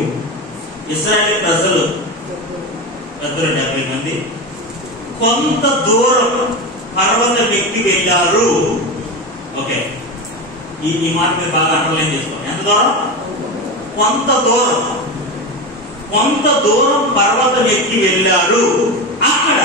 ఇశ్రాయేలు ప్రజలు 70 మంది కొంత దూరం పర్వతం ఎక్కి వెళ్ళారు. ఓకే, ఈ మాట మీరు బాగా అండర్లైన్ చేసుకోండి. ఎంత దూరం? కొంత దూరం పర్వతం ఎక్కి వెళ్ళారు. అక్కడ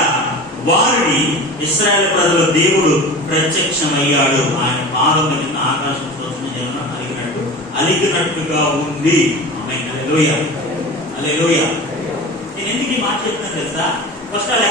వారిని ఇశ్రాయేలు ప్రజల దేవుడు ప్రత్యక్షమయ్యాడు. ఆయన పాదం కింద ఆకాశం అలిగినట్టుగా ఉంది. ఆమేన్, హల్లెలూయా, హల్లెలూయా. నేను ఎందుకు ఈ మాట చెప్తాను తెలుసా? ఫస్ట్ వాళ్ళు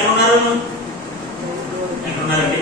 ఎక్కడున్నారండి?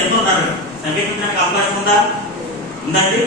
ఎంత ఉన్నారు? సమీపించడానికి అవకాశం ఉందండి?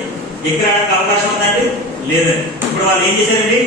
ఎక్కడానికి అవకాశం ఉందండి? లేదండి. ఇప్పుడు వాళ్ళు ఏం చేశారండి?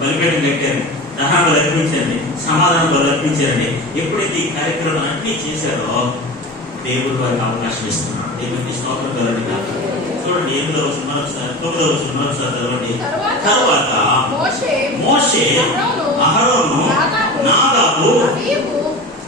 బలిపీఠం కట్టారు, దహన బలి అర్పించారండి, సమాధానం బలి అర్పించారండి. ఎప్పుడైతే ఈ కార్యక్రమాలు అన్ని చేశారో దేవుడు వారికి అవకాశం ఇస్తున్నాడు. దేవుడికి స్తోత్రం కలండి. చూడండి 8వ వచనం మరొకసారి, 9వ వచనం మరొకసారి చదవండి. తరువాత మోషే, అహరోను, నాదాబు,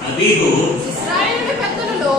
అబీహు, ఇశ్రాయేలు పెద్దలలో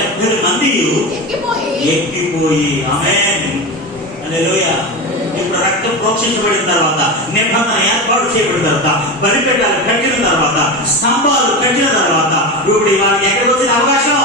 70 మంది ఎక్కిపోయి ఆమేన్, హల్లెలూయా. ఇప్పుడు రక్తం ప్రోక్షించబడిన తర్వాత, నిబంధన ఏర్పాటు చేయబడిన తర్వాత, బలిపీఠాలు కట్టిన తర్వాత, స్తంభాలు కట్టిన తర్వాత, ఇప్పుడు వాళ్ళకి ఎక్కడికి వచ్చిన అవకాశం?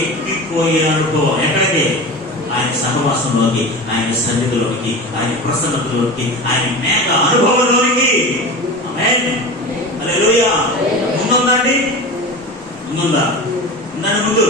ఎక్కిపోయాడుకో. ఎక్కడికి? ఆయన సహవాసంలోకి, ఆయన సన్నిధిలోకి, ఆయన ప్రసన్నతలోకి, ఆయన మేఘ అనుభవంలోనికి. ఆమేన్, హల్లెలూయా. ముందుందండి? ముందుందా? ముందు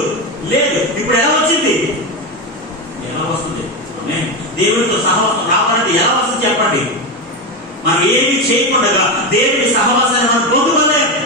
లేదు. ఇప్పుడు ఎలా వచ్చింది? ఎలా వస్తుంది? దేవుడితో సహవాసం రావాలంటే ఎలా వస్తుంది చెప్పండి? మనం ఏమి చేయకుండా దేవుడి సహవాసాన్ని మనం పొందుకోలేము.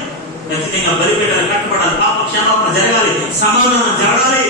ఖచ్చితంగా బలిపీఠాలు కట్టబడాలి, పాప క్షమాపణ జరగాలి, సమాధానం జరగాలి.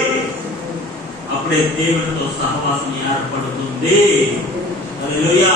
అప్పుడే దేవుడితో సహవాసం ఏర్పడుతుంది. హల్లెలూయా,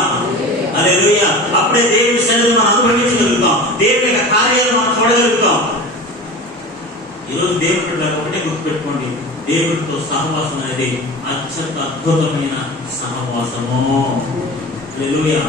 హల్లెలూయా. అప్పుడే దేవుడి సన్నిధిని మనం అనుభవించగలుగుతాం, దేవుడి యొక్క కార్యాలు మనం చూడగలుగుతాం. ఈరోజు దేవుడి ఒకటే గుర్తుపెట్టుకోండి, దేవుడితో సహవాసం అనేది అత్యంత అద్భుతమైన సహవాసము. హల్లెలూయా.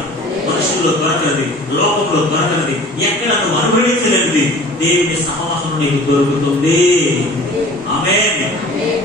మనుషుల్లో దొరకనిది, లోకంలో దొరకనిది, ఎక్కడ నువ్వు అనుభవించలేనిది దేవుని సహవాసంలో నీకు దొరుకుతుంది. ఆమేన్,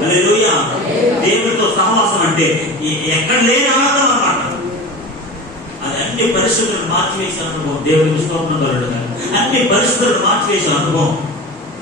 హల్లెలూయా. దేవుడితో సహవాసం అంటే ఎక్కడ లేని ఆనందం అన్నమాట. అది అన్ని పరిస్థితులను మార్చివేసే అనుభవం. దేవుడికి స్తోత్రం కలుగుతుంది. అన్ని పరిస్థితులను మార్చివేసే అనుభవం.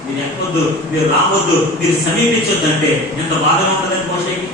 మీరు ఎక్కొద్దు, మీరు రావద్దు, మీరు సమీపించొద్దు అంటే ఎంత బాధగా ఉంటుందని మోషేకి.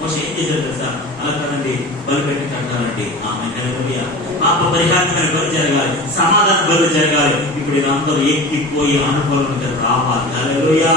మోషే ఏం చేశారు తెలుసా? అలా కదండి, బలిపెట్టి కట్టాలండి. ఆమె హల్లెలూయా. పాప పరిహారమైన బలి జరగాలి, సమాధాన బలి జరగాలి. ఇప్పుడు అందరూ ఎక్కిపోయి అనుభవంలోకి రావాలి. హల్లెలూయా.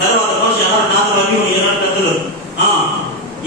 తర్వాత మోషే, అహరోను, నాదాబు, అబీహు 20 పెద్దలు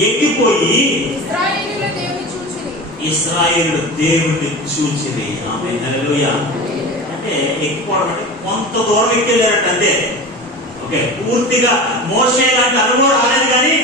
ఎక్కిపోయి ఇశ్రాయేలు దేవుడిని చూచిరి. ఆమె హల్లెలూయా. అంటే ఎక్కిపోవడం అంటే కొంత దూరం ఎక్కెళ్ళారట అంతే. ఓకే, పూర్తిగా మోషే లాంటి అనుభవం రాలేదు, కానీ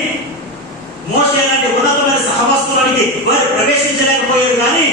మోషే లాంటి ఉన్నతమైన సహవాసంలోనికి వారు ప్రవేశించలేకపోయారు. కానీ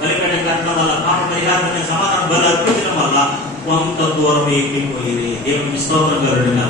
బలిపీఠం కట్టడం వల్ల, పాప పరిహారమైన సమాధానం బలి అర్పించడం వల్ల కొంత దూరం ఎక్కిపోయింది. దేవునికి స్తోత్రం కలుగుతుంది.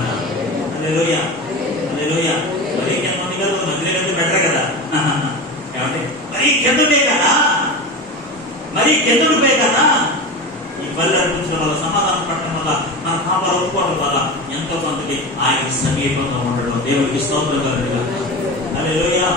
హల్లెలూయా, హల్లెలూయా. మరి కింద ఉంది కదా, మధ్యలో కంటే బెటర్ కదా. ఏమంటే మరీ కిందకే కదా, మరీ కిందకు పోయి కదా. ఈ బలి అర్పించడం వల్ల, సమాధానం పట్టడం వల్ల, మన పాపాలు ఒప్పుకోవడం వల్ల ఎంతో మందికి ఆయన సమీపంగా ఉండడం. దేవుడికి స్తోత్రం కలుగుతుంది. హల్లెలూయా,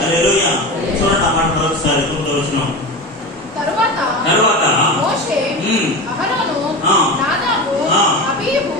హల్లెలూయా. చూడండి ఆ మాట మరొకసారి 9వ వచనం. తరువాత మోషే, అహరోను, నాదాబు, అబీహు,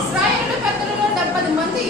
ఇశ్రాయేలు పెద్దలలో 70 మంది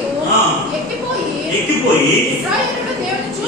ఎక్కిపోయి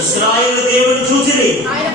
ఇశ్రాయేలు దేవుని చూసిరి. ఆయన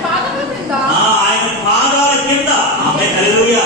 పాదాల కింద. ఆమేన్, హల్లెలూయా.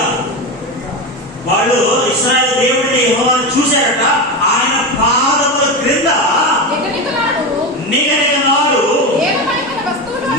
వాళ్ళు ఇశ్రాయేలు దేవుడిని యెహోవాను చూశారట. ఆయన పాదముల క్రింద నిగనిగనాడు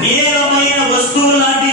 నీలమైన వస్తువులు లాంటి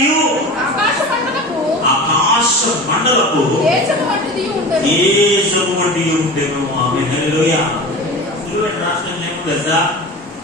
ఆకాశ మండలపు దేశము వంటి ఉండేను. ఆమేన్, హల్లెలూయా. సులువైన రాష్ట్రం ఏమో తెలుసా?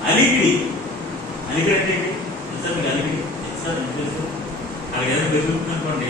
అలికిడి. అలికిడి అంటే తెలుసా మీకు? అలికిడి తెలుసా? తెలుసు. అక్కడ ఏదైనా పెరుగుతుందనుకోండి,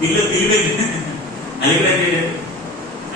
పిల్లలు తెలియదు. అలికిడి అంటే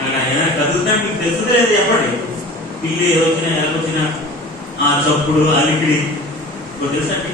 అక్కడ ఏదైనా కదులుతా మీకు తెలుసుదే లేదు. చెప్పండి, పిల్లి ఏదొచ్చినా ఎలాగొచ్చినా ఆ చప్పుడు, అలికిడి ఇప్పుడు తెలుసా అండి?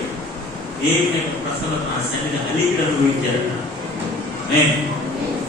ఏమి ప్రసన్న సన్నిధి అలికిడి అనుభవించారట.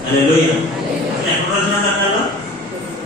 హల్లెలూయా. అసలు ఎక్కడ రాస్తున్నాడు అన్నాడు?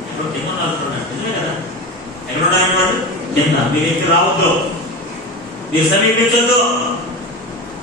ఎక్కడ కింద రాస్తున్నాడు, నిజమే కదా? ఎక్కడ ఉన్నాడు వాడు? కింద. మీరు ఎక్కడ రావద్దు, మీరు సమీపించొద్దు.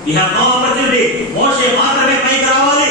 You have no opportunity. మోషే మాత్రమే పైకి రావాలి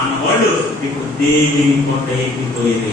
అన్నవాళ్ళు ఇప్పుడు దేవుని కొండ ఎక్కిపోయేది.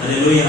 హల్లెలూయా.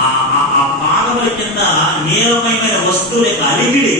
ఆ పాదముల కింద నీలమయమైన వస్తువుల యొక్క అలిగిడి.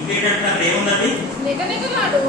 ఇంకేంటంటే అక్కడ ఏముందండి? నిగనిగనాడు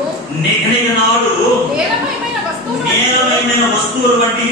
నీలమయమైన వస్తువులు వంటి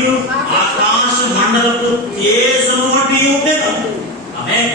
ఆకాశ మండలపు తేజము వంటి ఉండేది. ఆమేన్.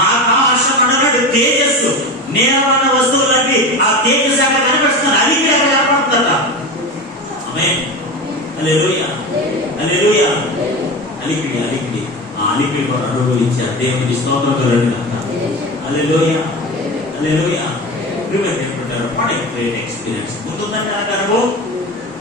ఆకాశ మండలం తేజస్సు, నీలమైన వస్తువులు వంటి ఆ తేజస్సు అక్కడ కనిపిస్తుంది. అలిగిడి అక్కడ కనపడుతుందట. ఆమేన్. హల్లెలూయా. హల్లెలూయా. అలిగిడి అలిగిడి ఆ అలిగిడి కూడా అనుభవించారు. దేవునికి స్తోత్రం కలుగుగాక. Hallelujah. Hallelujah. Prepare what a great experience. గుర్తుందంటే నాకు అనుభవం.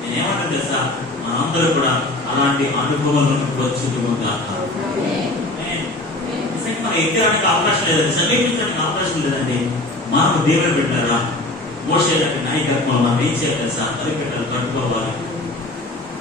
నేనేమంటాను తెలుసా, మనందరూ కూడా అలాంటి అనుభవాలను వచ్చుగాక. మనం ఎక్కడానికి అవకాశం లేదండి, సమీపించడానికి అవకాశం లేదండి. మనకు దేవుని పెట్టారా? మోషే లాంటి నాయకత్వం మనం ఏం చేయాలి తెలుసా? బలిపీఠాలు కట్టుకోవాలి,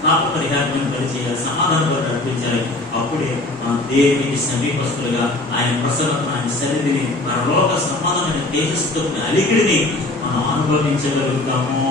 పాప పరిహారం చేయాలి, సమాధానం నడిపించాలి. అప్పుడే మన దేవునికి సమీపస్తులుగా ఆయన ప్రసన్నతను, ఆయన సన్నిధిని, పరలోక సంబంధమైన తేజస్సుతో అలిగిడిని మనం అనుభవించగలుగుతాము.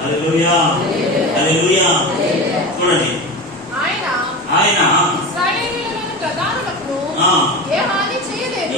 హల్లెలూయా. హల్లెలూయా. చూడండి, ఆయన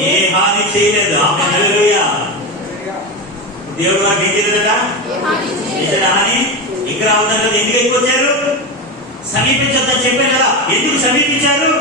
ఏ హాని చేయలేదు. హల్లెలూయా. దేవుడు నాకు ఏం చేయలేదట? హాని ఇక్కడ అవుతారు కదా. ఎందుకు ఎక్కువ వచ్చారు? సమీపించొద్దని చెప్పారు కదా. ఎందుకు సమీపించారు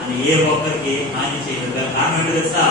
అని ఏ ఒక్కరికి హాని చేయలేదు. కారణం ఏంటో తెలుసా?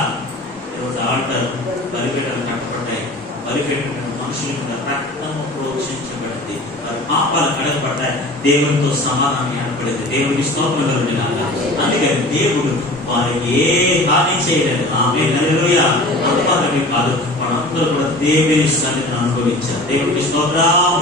ఈరోజు ఆడతారు బలిపీఠాలు కట్టబడ్డాయి. బలిపీఠం మనుషుల మీద రక్తము ప్రోక్షించబడింది, వారి పాపాలు కడగబడ్డాయి, దేవునితో సమాధానం ఏర్పడింది. దేవునికి స్తోత్రం కలుగుగాక. అందుకని దేవుడు వారికి ఏ హాని చేయలేదు. ఆమేన్. హల్లెలూయా. అంతమాత్రమే కాదు, వాళ్ళందరూ కూడా దేవుని సన్నిధిని అనుభవించారు. దేవునికి స్తోత్రం.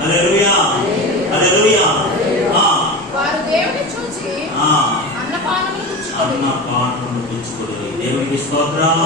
హల్లెలూయా. హల్లెలూయా. వారు దేవుని చూచి అన్నపానములు పుచ్చుకొనిరి. దేవునికి స్తోత్రం.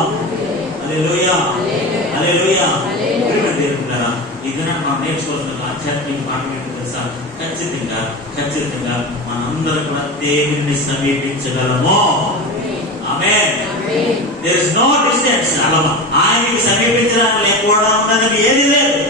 హల్లెలూయా. హల్లెలూయా. దేవుడారా, ఇదైనా మనం నేర్చుకోవాల్సిన ఆధ్యాత్మిక పాఠం ఏంటో తెలుసా? ఖచ్చితంగా మనందరూ కూడా దేవుని సమీపించగలము. Amen. There is no distance. ఆయనకి సమీపించడానికి లేకపోవడం ఉన్నది ఏది లేదు.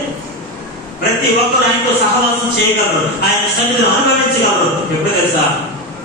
ప్రతి ఒక్కరు ఆయనతో సహవాసం చేయగలరు, ఆయన సన్నిధిని అనుభవించగలరు. ఎప్పుడు తెలుసా?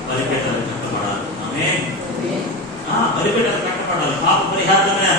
బలిపీఠాలు కట్టబడాలి. ఆమేన్. బలిపీఠాలు కట్టబడాలి, పాప పరిహారమైన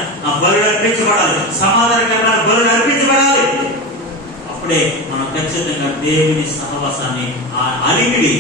బలులు అర్పించబడాలి, సమాధానకరమైన బలులు అర్పించబడాలి. అప్పుడే మనం ఖచ్చితంగా దేవుని సహవాసాన్ని, ఆ అలిగిడి,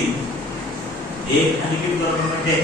దేవుని అలిగిడి కలగబట్టే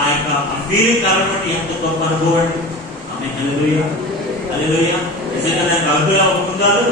ఆ యొక్క ఫీలింగ్ కలగబట్టి ఎంత గొప్ప అనుభవం అండి. ఆమేన్. హల్లెలూయా. హల్లెలూయా. నిజంగా దానికి అడ్డుగా ఉంటుందారు.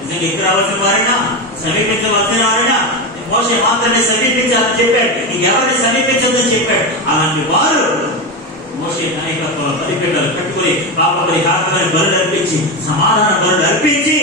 నిజంగా ఇక్కడ రావాల్సిన వారైనా, సమీపించవలసిన వారైనా మోషే మాత్రమే సమీపించాలని చెప్పాడు, ఇంకెవరిని సమీపించదని చెప్పాడు. అలాంటి వారు మోషే నాయకత్వంలో బలిపీఠాలు కట్టుకుని పాప పరిహారమైన బలులు అర్పించి, సమాధాన బలులు అర్పించి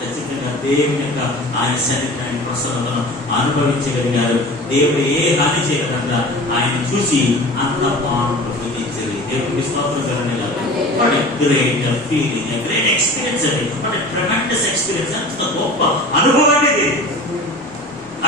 ఖచ్చితంగా దేవుని యొక్క ఆయన సన్నిధిని, ఆయన ప్రసన్నతను అనుభవించగలిగారు. దేవుడు ఏ హాని చేయకుండా ఆయన చూసి అన్నపానములు భుజించారు. దేవుడికి స్తోత్రం కలుగుగాక. What a great feeling, a great experience అండి. What a tremendous experience. అంత గొప్ప అనుభవం ఇది.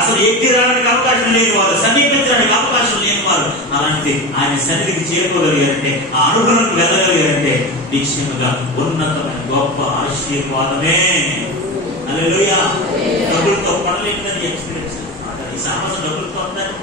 అసలు ఎక్కి రావడానికి అవకాశం లేని వారు, సమీపించడానికి అవకాశం లేని వారు అలాంటి ఆయన సన్నిధికి చేరుకోగలిగారంటే, ఆ అనుభవానికి వెళ్ళగలిగారంటే నిశ్చయముగా ఉన్నతమైన గొప్ప ఆశీర్వాదమే. హల్లెలూయా. డబ్బులతో పడలేదని ఎక్స్పీరియన్స్. ఈ సహవాసం డబ్బులతో ఉంటారు.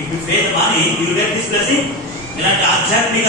If you fail money you will get this blessing. ఇలాంటి ఆధ్యాత్మిక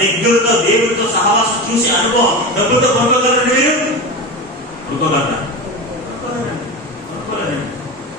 దగ్గరతో దేవుడితో సహవాసం చూసి అనుభవం డబ్బులతో కొనుక్కోగలరు. మీరు కొనుక్కోగలరా?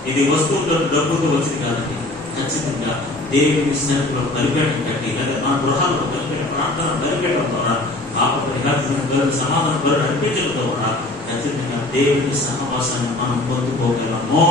ఇది వస్తువుతో డబ్బుతో వచ్చింది కాదండి. ఖచ్చితంగా దేవుని సన్నిధిలో బలిపీఠం కట్టి, లేదా మన గృహాల్లో బలిపీఠం, ప్రాంతాలను బలిపీఠం ద్వారా, పాప పరిహారం సమాధానం బలులు అర్పించడం ద్వారా ఖచ్చితంగా దేవుని సహవాసాన్ని మనం పొందుకోగలము.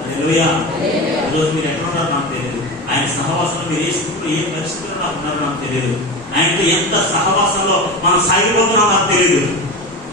హల్లెలూయా. ఈరోజు మీరు ఎక్కడ ఉన్నారో నాకు తెలియదు. ఆయన సహవాసంలో మీరు ఏ స్థితిలో, ఏ పరిస్థితుల్లో ఉన్నారో నాకు తెలియదు. ఆయనతో ఎంత సహవాసంలో మనం సాగిపోతున్నామో నాకు తెలియదు.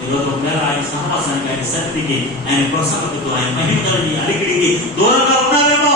ఈరోజు ఒకవేళ ఆయన సహవాసానికి, ఆయన సన్నిధికి, ఆయన ప్రసన్నతకు, ఆయన మహిమకి, అలిగిడికి దూరంగా ఉన్నారేమో.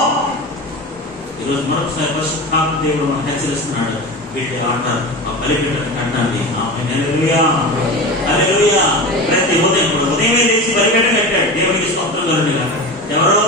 ఈరోజు మరొకసారి పరిశుద్ధాత్మ దేవుడు మనం హెచ్చరిస్తున్నాడు. వీటి ఆట ఆ బలిపీఠాన్ని కట్టండి. హల్లెలూయా. హల్లెలూయా. ప్రతి ఉదయమే లేచి బలిపీఠం కలుగుతుంది కదా. ఎవరో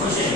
మోషే.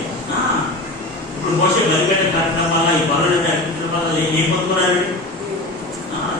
ఇప్పుడు మోషే బలిపెట్టే కార్యక్రమం వల్ల ఈ పనులు నడిపించడం వల్ల ఏం పొందుకున్నారు?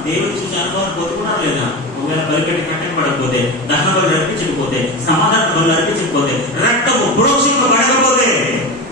దేవుడు చూసి అనుభవం పొందుకున్నారు లేదా? ఒకవేళ బలిపెట్టి కట్టెని పడకపోతే, దహన బలు నడిపించకపోతే, సమాధాన బలు నడిపించకపోతే, రక్తము ప్రోక్షింపబడకపోతే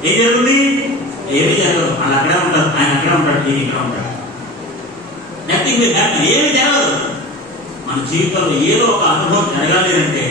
ఏం జరుగుతుంది? ఏమీ జరగదు. వాళ్ళు అక్కడే ఉంటారు, ఆయన అక్కడే ఉంటాడు, నేను ఇక్కడ ఉంటాడు. Nothing will happen. ఏమి జరగదు. మన జీవితంలో ఏదో ఒక అనుభవం జరగాలి అంటే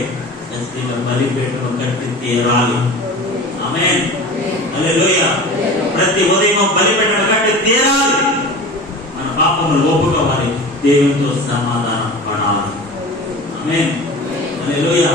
బలిపీఠం కట్టి తీరాలి. ఆమేన్. హల్లెలూయా. ప్రతి ఉదయం బలిపీఠం కట్టి తీరాలి. మన పాపములు ఒప్పుకోవాలి, దేవునితో సమాధానం పడాలి. ఆమేన్. హల్లెలూయా.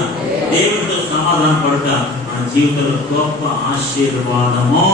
దేవునితో సమాధానం పడుట మన జీవితంలో గొప్ప ఆశీర్వాదము.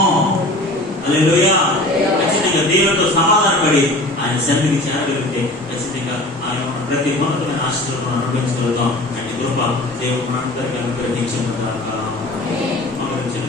హల్లెలూయా. ఖచ్చితంగా దేవునితో సమాధానం పడి ఆయన సన్నిధికి చేరగలిగితే ఖచ్చితంగా ఆయన ప్రతి ఉన్నతమైన ఆశీర్వాదం అనుభవించగలుగుతాం. అంటే కృప దేవుడు మనందరికీ అనుగ్రహించిన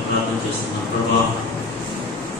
ప్రార్థన చేస్తున్నాం. ప్రభా,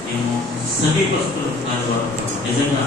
మేము సమీపస్తులు కాదు, నిజంగా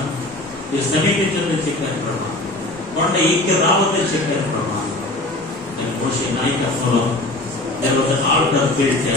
మీరు సమీపించాలని చెప్పారు ప్రభా. కొండ ఎక్కి రావద్దని చెప్పారు ప్రభా. మోషే నాయకత్వంలో ఆల్టర్ ఫీల్డ్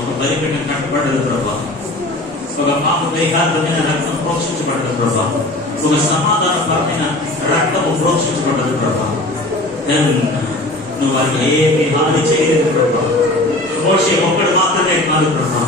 ఒక బలిపీఠం కట్టబడ్డది ప్రభా. ఒక పాప పరిహారమైన రక్తం ప్రోక్షించబడ్డది ప్రభా. ఒక సమాధానపరమైన రక్తము ప్రోక్షించబడ్డది ప్రభా. నువ్వు వారికి ఏమి హాని చేయలేదు ప్రభా. మోషే ఒక్కడు మాత్రమే కాదు ప్రభా,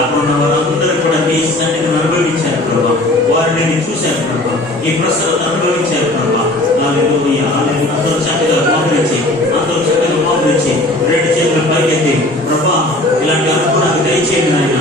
అక్కడ ఉన్న వారందరూ కూడా నీ సన్నిధిని అనుభవించారు ప్రభా. వారిని నేను చూశాను ప్రభా, ఈ ప్రసరత అనుభవించారు ప్రభా. అందరూ చక్కగా మోకరించి, అందరూ చక్కగా మోకరించి రెండు చేతులు పైకెత్తి ప్రభా ఇలాంటి అనుభవానికి దయచేయండి నాయన.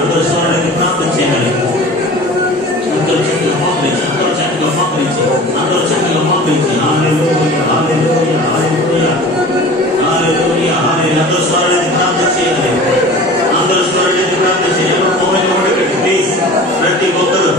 అందరూ స్వరానికి ప్రార్థన చేయాలి. అందరూ చక్కగా మోకరించి, అందరూ చక్కగా మోకరించి, అందరూ చక్కగా మోకరించి హల్లెలూయా, హల్లెలూయా, హల్లెలూయా, హల్లెలూయా, హల్లెలూయా. అందరూ స్వరానికి ప్రార్థన చేయాలి. అందరూ స్వరానికి ప్రార్థన చేయాలి. ప్లీజ్ ప్రతి ఒక్కరు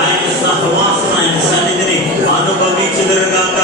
ఆయన సహవాసం, ఆయన సన్నిధిని అనుభవించుదురుగాక.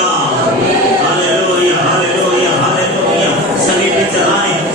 హల్లెలూయా, హల్లెలూయా, హల్లెలూయా.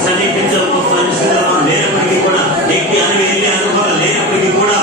సమీపించడం పరిస్థితులు లేనప్పటికీ కూడా, ఎక్కి అనివి వెళ్ళే అనుభవాలు లేనప్పటికీ కూడా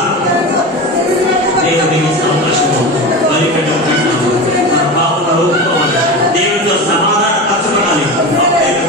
దేవుడికి అవకాశము బలిపీఠం కట్టాము. మన పాపములు ఒప్పుకోవాలి, దేవుడితో సమాధాన పరచబడాలి.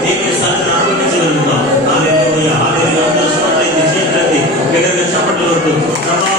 దేవుని సన్నిధిని అనుభవించగలుగుతాం. హల్లెలూయా, హల్లెలూయా. అందరూ స్వరాన్ని చేతులెత్తి బిగ్గరగా చప్పట్లు కొడుతూ ప్రభా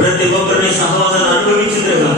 ప్రతి ఒక్కరిని సహవాసాన్ని అనుభవించుగా.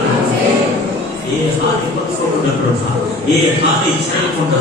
ఏ హాని పొందుకోకుండా ప్రభా, ఏ హాని జరగకుండా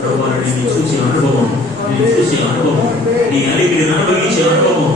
ప్రభా నేను చూసే అనుభవం, నేను చూసే అనుభవం, నీ అలిగిరిని అనుభవించే అనుభవం,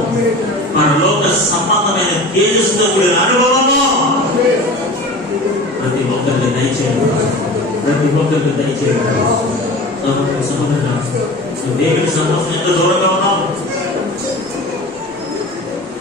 మన లోక సంబంధమైన తేజస్సుతో కూడిన అనుభవము ప్రతి ఒక్కరికి దయచేయండి. ప్రతి ఒక్కరికి దయచేయండి. సహోదరుడా, దేవుని సహవాసం ఎంత దూరంగా ఉన్నావు.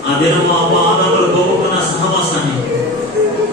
ఆ దినము ఆదాములు కోరుకున్న సహవాసాన్ని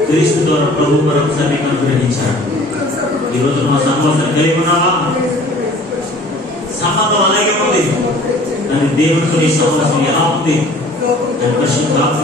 క్రీస్తు ద్వారా ప్రభు మరొకసారి నీకు అనుగ్రహించాడు. ఈ రోజు మా సహవాసాన్ని కలిగి ఉన్నావా? సంబంధం అలాగే ఉంది, కానీ దేవుడితో నీ సహవాసం ఎలా ఉంది?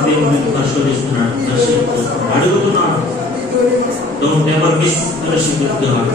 దేవుడిని పరిశోధిస్తున్నాడు, అడుగుతున్నాడు. Don't ever miss fellowship with God.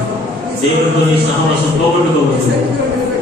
దేవుడితో నీ సహవాసం పోగొట్టుకోవచ్చు.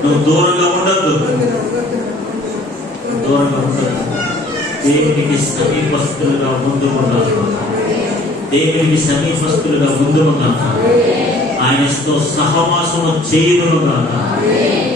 నువ్వు దూరంగా ఉండద్దు, దూరంగా ఉండద్దు. దేవునికి సమీపస్తులుగా ముందు ఉండాలి. దేవునికి సమీపస్తులుగా ముందు ఉండాలి. ఆయనతో సహవాసము చేయుదురుగా.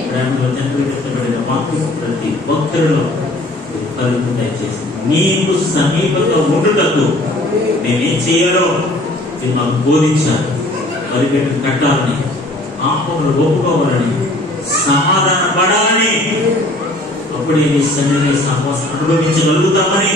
ప్రేమలో తండ్రి పెట్టబడిన వాక్యం ప్రతి భక్తులలో కలుగు దయచేసి నీకు సమీపంగా ఉండుటకు మేమేం చేయాలో మీరు మాకు బోధించాలి. బలిపీఠం కట్టాలని, పాపములు ఒప్పుకోవాలని, సమాధాన పడాలని, అప్పుడే నీ సన్నిధిని సహవాసం అనుభవించగలుగుతామని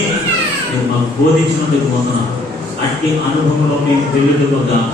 మీరు మాకు బోధించినందుకు వందనాలు. అట్టి అనుభవంలో మేము వెలుగుగాక,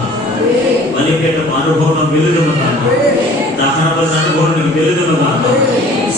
బలిపీఠం అనుభవంలో వెలుగుగాక, దహన బలి అనుభవంలో వెలుగుగాక,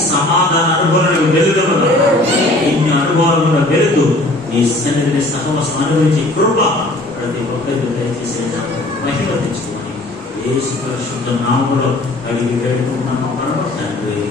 సమాధాన అనుభవంలో వెలుగుగాక. ఇన్ని అనుభవాలను వెలుగు నీ సన్నిధిని సహవాసం అనుభవించి కృప ప్రతి ఒక్కరికి దయచేసి మహిమ తెచ్చుకోమని యేసు పరిశుద్ధ నామములో అడిగి వేడుకుంటున్నాము పరమ తండ్రి.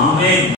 ఆమేన్.